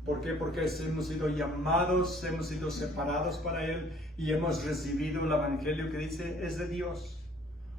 ¿Por qué? Porque hemos sido llamados, hemos sido separados para Él y hemos recibido el Evangelio que dice es de Dios.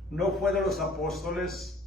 No fue de los apóstoles,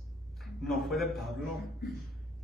no fue de Pablo.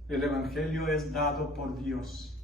El Evangelio es dado por Dios.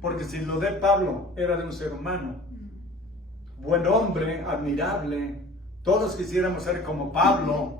Porque si lo de Pablo era de un ser humano, buen hombre, admirable, todos quisiéramos ser como Pablo,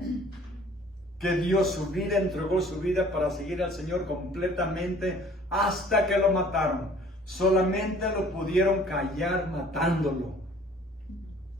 que dio su vida, entregó su vida para seguir al Señor completamente hasta que lo mataron. Solamente lo pudieron callar matándolo.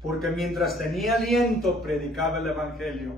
Porque mientras tenía aliento predicaba el Evangelio.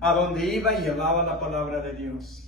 A donde iba llevaba la palabra de Dios.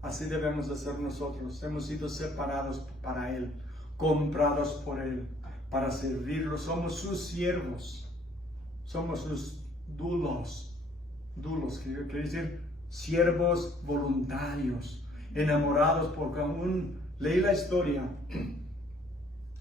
Así debemos de ser nosotros. Hemos sido separados para Él, comprados por Él, para servirlo. Somos sus siervos. Somos sus dulos. Dulos, quiere decir siervos voluntarios, enamorados porque aún leí la historia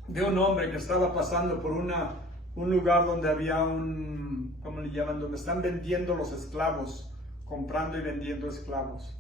de un hombre que estaba pasando por un lugar donde había ¿cómo le llaman? Donde están vendiendo los esclavos, comprando y vendiendo esclavos.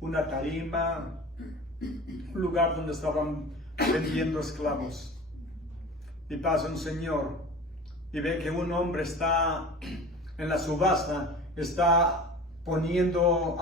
Una tarima, un lugar donde estaban vendiendo esclavos. Y pasa un señor y ve que un hombre está en la subasta, está poniendo,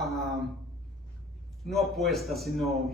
no apuestas, sino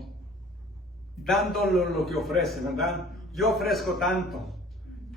dándole lo que ofrece, ¿verdad? Yo ofrezco tanto,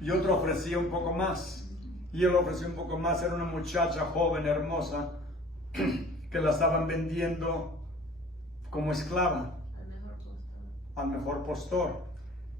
y otro ofrecía un poco más, y él ofreció un poco más. Era una muchacha joven, hermosa, que la estaban vendiendo como esclava al mejor postor.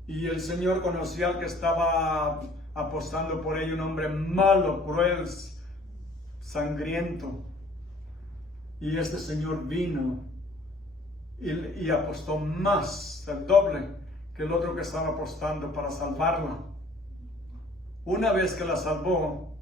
Y el Señor conocía al que estaba apostando por ella, un hombre malo, cruel, sangriento. Y este señor vino y apostó más, el doble, que el otro que estaba apostando para salvarla. Una vez que la salvó,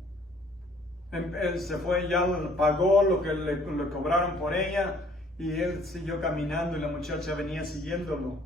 él se fue, ya pagó lo que le cobraron por ella, y él siguió caminando y la muchacha venía siguiéndolo.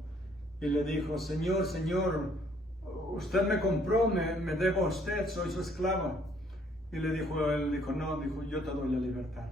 Y le dijo, Señor, Señor, usted me compró, me debo a usted, soy su esclava. Y él dijo, no, dijo, yo te doy la libertad.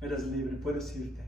Eres libre, puedes irte.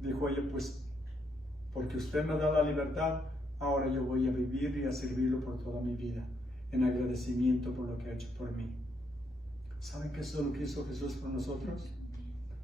Dijo ella, pues, porque usted me da la libertad, ahora yo voy a vivir y a servirlo por toda mi vida, en agradecimiento por lo que ha hecho por mí. ¿Saben qué es lo que hizo Jesús por nosotros?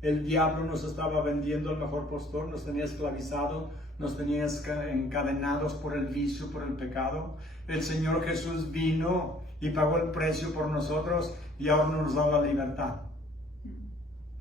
El diablo nos estaba vendiendo al mejor postor, nos tenía esclavizado, nos tenía encadenados por el vicio, por el pecado. El Señor Jesús vino y pagó el precio por nosotros y ahora nos da la libertad.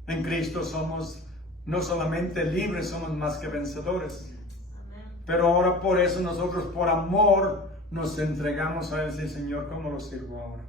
En Cristo somos no solamente libres, somos más que vencedores. Pero ahora por eso nosotros, por amor, nos entregamos a Él. Sí, Señor, ¿cómo lo sirvo ahora?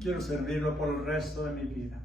Quiero servirlo por el resto de mi vida.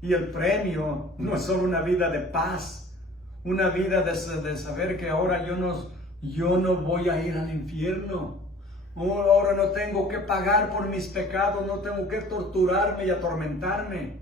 Y el premio no es solo una vida de paz, una vida de saber que ahora yo no voy a ir al infierno. Ahora no tengo que pagar por mis pecados, no tengo que torturarme y atormentarme.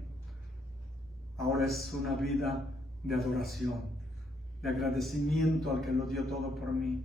Ahora es una vida de adoración, de agradecimiento al que lo dio todo por mí.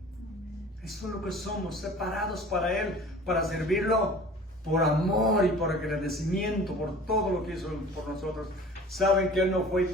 Eso es lo que somos, separados para Él, para servirlo por amor y por agradecimiento, por todo lo que hizo por nosotros. Saben que Él no fue,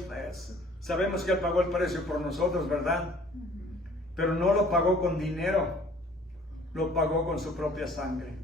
sabemos que Él pagó el precio por nosotros, ¿verdad? Pero no lo pagó con dinero, lo pagó con su propia sangre.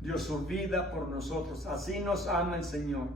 Dio su vida por nosotros. Así nos ama el Señor.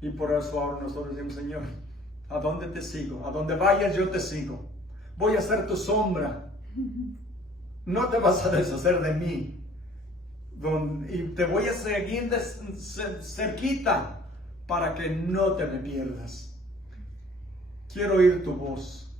Y por eso ahora nosotros decimos, Señor, ¿a dónde te sigo? A donde vayas yo te sigo. Voy a ser tu sombra. No te vas a deshacer de mí. Y te voy a seguir cerquita para que no te me pierdas. Quiero oír tu voz.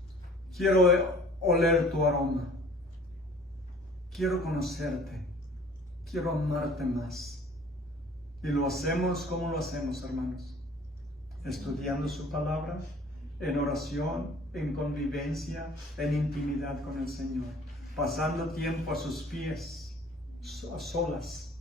Quiero oler tu aroma. Quiero conocerte. Quiero amarte más. Y lo hacemos, ¿cómo lo hacemos, hermanos? Estudiando su palabra, en oración, en convivencia, en intimidad con el Señor, pasando tiempo a sus pies, a solas,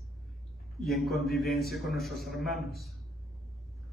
y en convivencia con nuestros hermanos,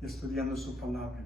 estudiando su palabra.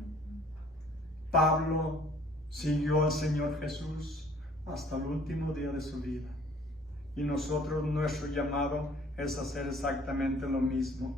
Pablo siguió al Señor Jesús hasta el último día de su vida, y nosotros, nuestro llamado es hacer exactamente lo mismo.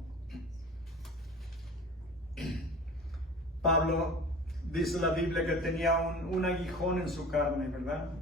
Pablo, dice la Biblia, que tenía un aguijón en su carne, ¿verdad?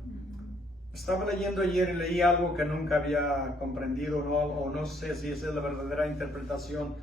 Estaba leyendo ayer y leí algo que nunca había comprendido, o no sé si esa es la verdadera interpretación,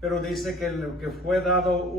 pero dice que fue dado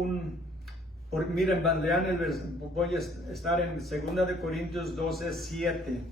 miren, lean voy a estar en 2 Corintios 12:7.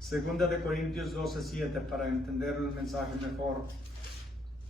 2 Corintios 12:7 para entender el mensaje mejor.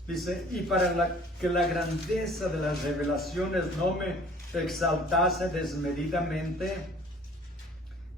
Dice, y para que la grandeza de las revelaciones no me exaltase desmedidamente,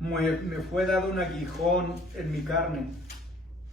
me fue dado un aguijón en mi carne.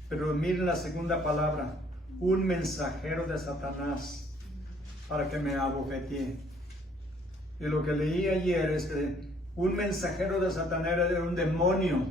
Pero miren la segunda palabra, un mensajero de Satanás para que me abofetee. Y lo que leí ayer es que un mensajero de Satanás era un demonio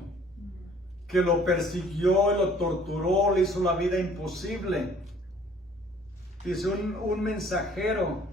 que lo persiguió, lo torturó, le hizo la vida imposible. Dice, un mensajero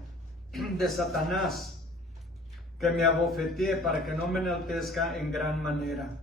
de Satanás que me abofetee para que no me enaltezca en gran manera.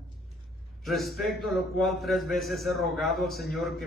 Respecto a lo cual 3 veces he rogado al Señor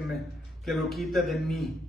que lo quite de mí.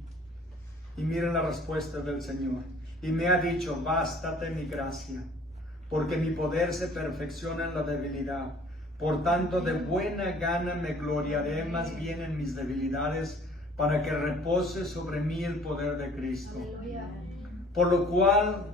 Y miren la respuesta del Señor. Y me ha dicho, bástate mi gracia, porque mi poder se perfecciona en la debilidad. Por tanto, de buena gana me gloriaré más bien en mis debilidades, para que repose sobre mí el poder de Cristo. Aleluya. Por lo cual,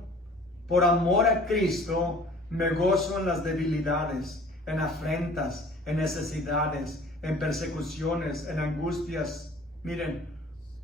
por amor a Cristo, me gozo en las debilidades, en afrentas, en necesidades, en persecuciones, en angustias. Miren,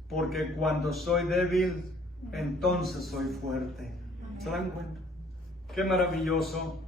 porque cuando soy débil, entonces soy fuerte. ¿Se dan cuenta? Qué maravilloso.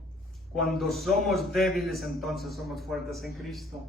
Cuando somos débiles, entonces somos fuertes en Cristo.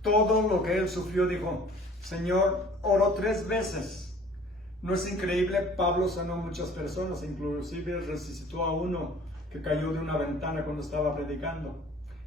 Todo lo que Él sufrió, dijo, Señor, oró 3 veces. ¿No es increíble? Pablo sanó muchas personas, inclusive resucitó a uno que cayó de una ventana cuando estaba predicando.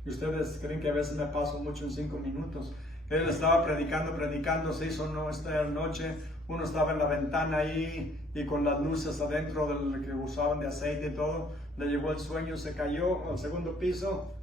Y ustedes creen que a veces me paso mucho en 5 minutos. Él estaba predicando, se hizo esta noche, uno estaba en la ventana ahí y con las luces adentro del que usaban de aceite y todo, le llegó el sueño, se cayó al segundo piso,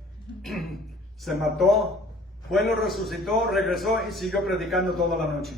se mató, fue, lo resucitó, regresó y siguió predicando toda la noche.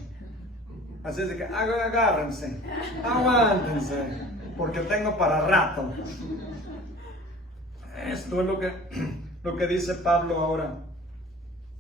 Así es de que agárrense, aguántense, porque tengo para rato. Esto es lo que dice Pablo ahora.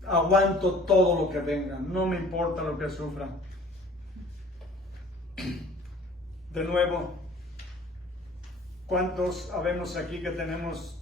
Aguanto todo lo que venga, no me importa lo que sufra. De nuevo, ¿cuántos habemos aquí que tenemos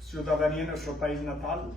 ciudadanía en nuestro país natal?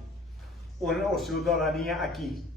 O ciudadanía aquí.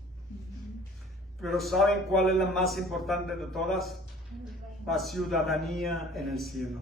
Pero ¿saben cuál es la más importante de todas? La ciudadanía en el cielo.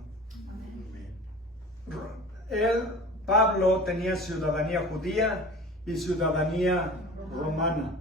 Pablo tenía ciudadanía judía y ciudadanía romana,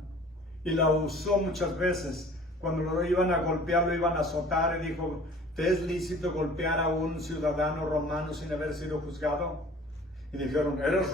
y la usó muchas veces. Cuando lo iban a golpear, lo iban a azotar, y dijo: ¿te es lícito golpear a un ciudadano romano sin haber sido juzgado? Y dijeron: ¿eres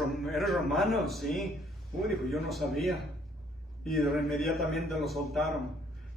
romano? Sí. Dijo: yo no sabía. Y inmediatamente lo soltaron.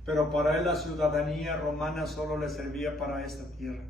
Pero para él la ciudadanía romana solo le servía para esta tierra.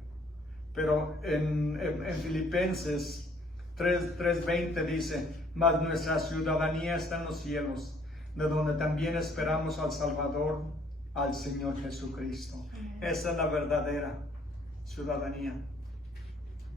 Pero en Filipenses 3:20 dice: mas nuestra ciudadanía está en los cielos, de donde también esperamos al Salvador, al Señor Jesucristo. Esa es la verdadera ciudadanía.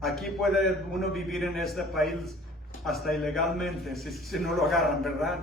Aquí puede uno vivir en este país hasta ilegalmente, si no lo agarran, ¿verdad?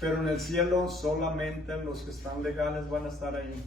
Pero en el cielo solamente los que están legales van a estar ahí.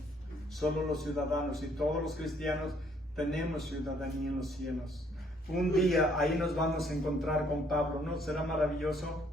Solo los ciudadanos, y todos los cristianos tenemos ciudadanía en los cielos. Un día ahí nos vamos a encontrar con Pablo, ¿no? ¿Será maravilloso?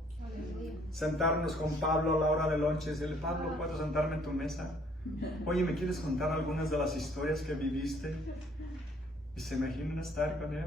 Sentarnos con Pablo a la hora del lonche y decirle: Pablo, ¿puedo sentarme en tu mesa? Oye, ¿me quieres contar algunas de las historias que viviste? Y se imaginan estar con él.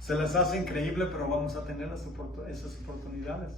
Se les hace increíble, pero vamos a tener esas oportunidades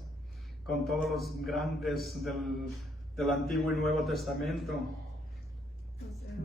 con todos los grandes del Antiguo y Nuevo Testamento.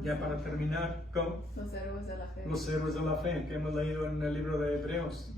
Ya para terminar, con los héroes de la fe. Los héroes de la fe, que hemos leído en el libro de Hebreos.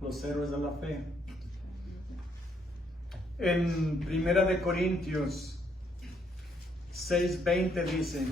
Los héroes de la fe. En 1 de Corintios 6:20 dice: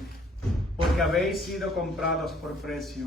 porque habéis sido comprados por precio.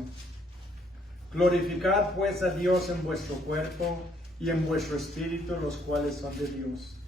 Glorificad pues a Dios en vuestro cuerpo y en vuestro espíritu, los cuales son de Dios.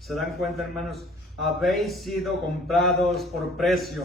¿Se dan cuenta, hermanos? Habéis sido comprados por precio.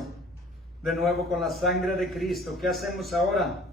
De nuevo, con la sangre de Cristo. ¿Qué hacemos ahora?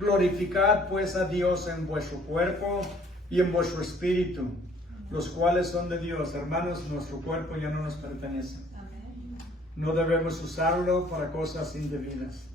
Glorificad pues a Dios en vuestro cuerpo y en vuestro espíritu, los cuales son de Dios. Hermanos, nuestro cuerpo ya no nos pertenece. No debemos usarlo para cosas indebidas.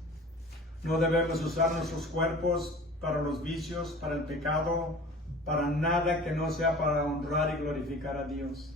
No debemos usar nuestros cuerpos para los vicios, para el pecado, para nada que no sea para honrar y glorificar a Dios.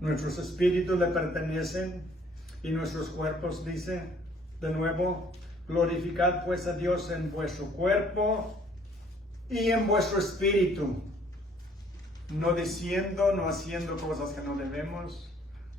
Nuestros espíritus le pertenecen y nuestros cuerpos, dice de nuevo: glorificad pues a Dios en vuestro cuerpo y en vuestro espíritu. No diciendo, no haciendo cosas que no debemos,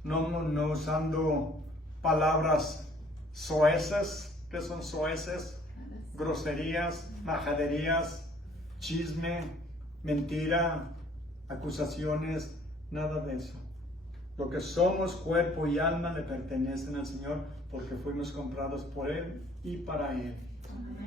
no usando palabras soeces. ¿Qué son soeces? Groserías, majaderías, chisme, mentira, acusaciones, nada de eso. Lo que somos, cuerpo y alma, le pertenecen al Señor, porque fuimos comprados por Él y para Él.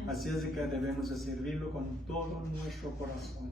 Así es de que debemos de servirlo con todo nuestro corazón.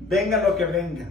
Venga lo que venga.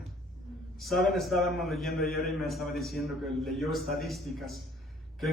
Saben, estábamos leyendo ayer y me estaba diciendo que leyó estadísticas, que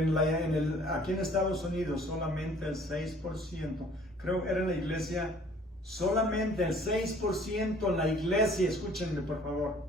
aquí en Estados Unidos solamente el 6%, creo que era en la iglesia, solamente el 6% en la iglesia, escúchenme por favor,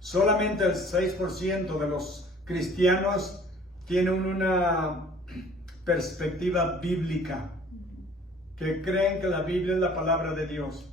solamente el 6% de los cristianos tienen una perspectiva bíblica, que creen que la Biblia es la palabra de Dios.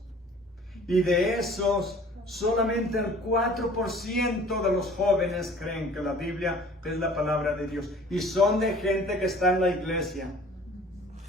Y de esos, solamente el 4% de los jóvenes creen que la Biblia es la palabra de Dios. Y son de gente que está en la iglesia.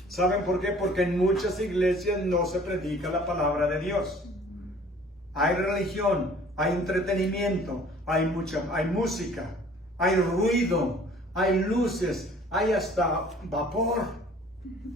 ¿Saben por qué? Porque en muchas iglesias no se predica la palabra de Dios. Hay religión, hay entretenimiento, hay música, hay ruido, hay luces, hay hasta vapor.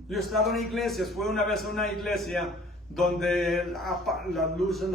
Yo he estado en iglesias, fui una vez a una iglesia donde las luces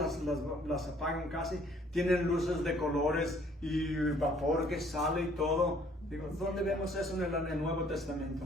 las apagan casi, tienen luces de colores y vapor que sale y todo. Digo, ¿dónde vemos eso en el Nuevo Testamento?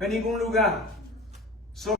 En ningún lugar.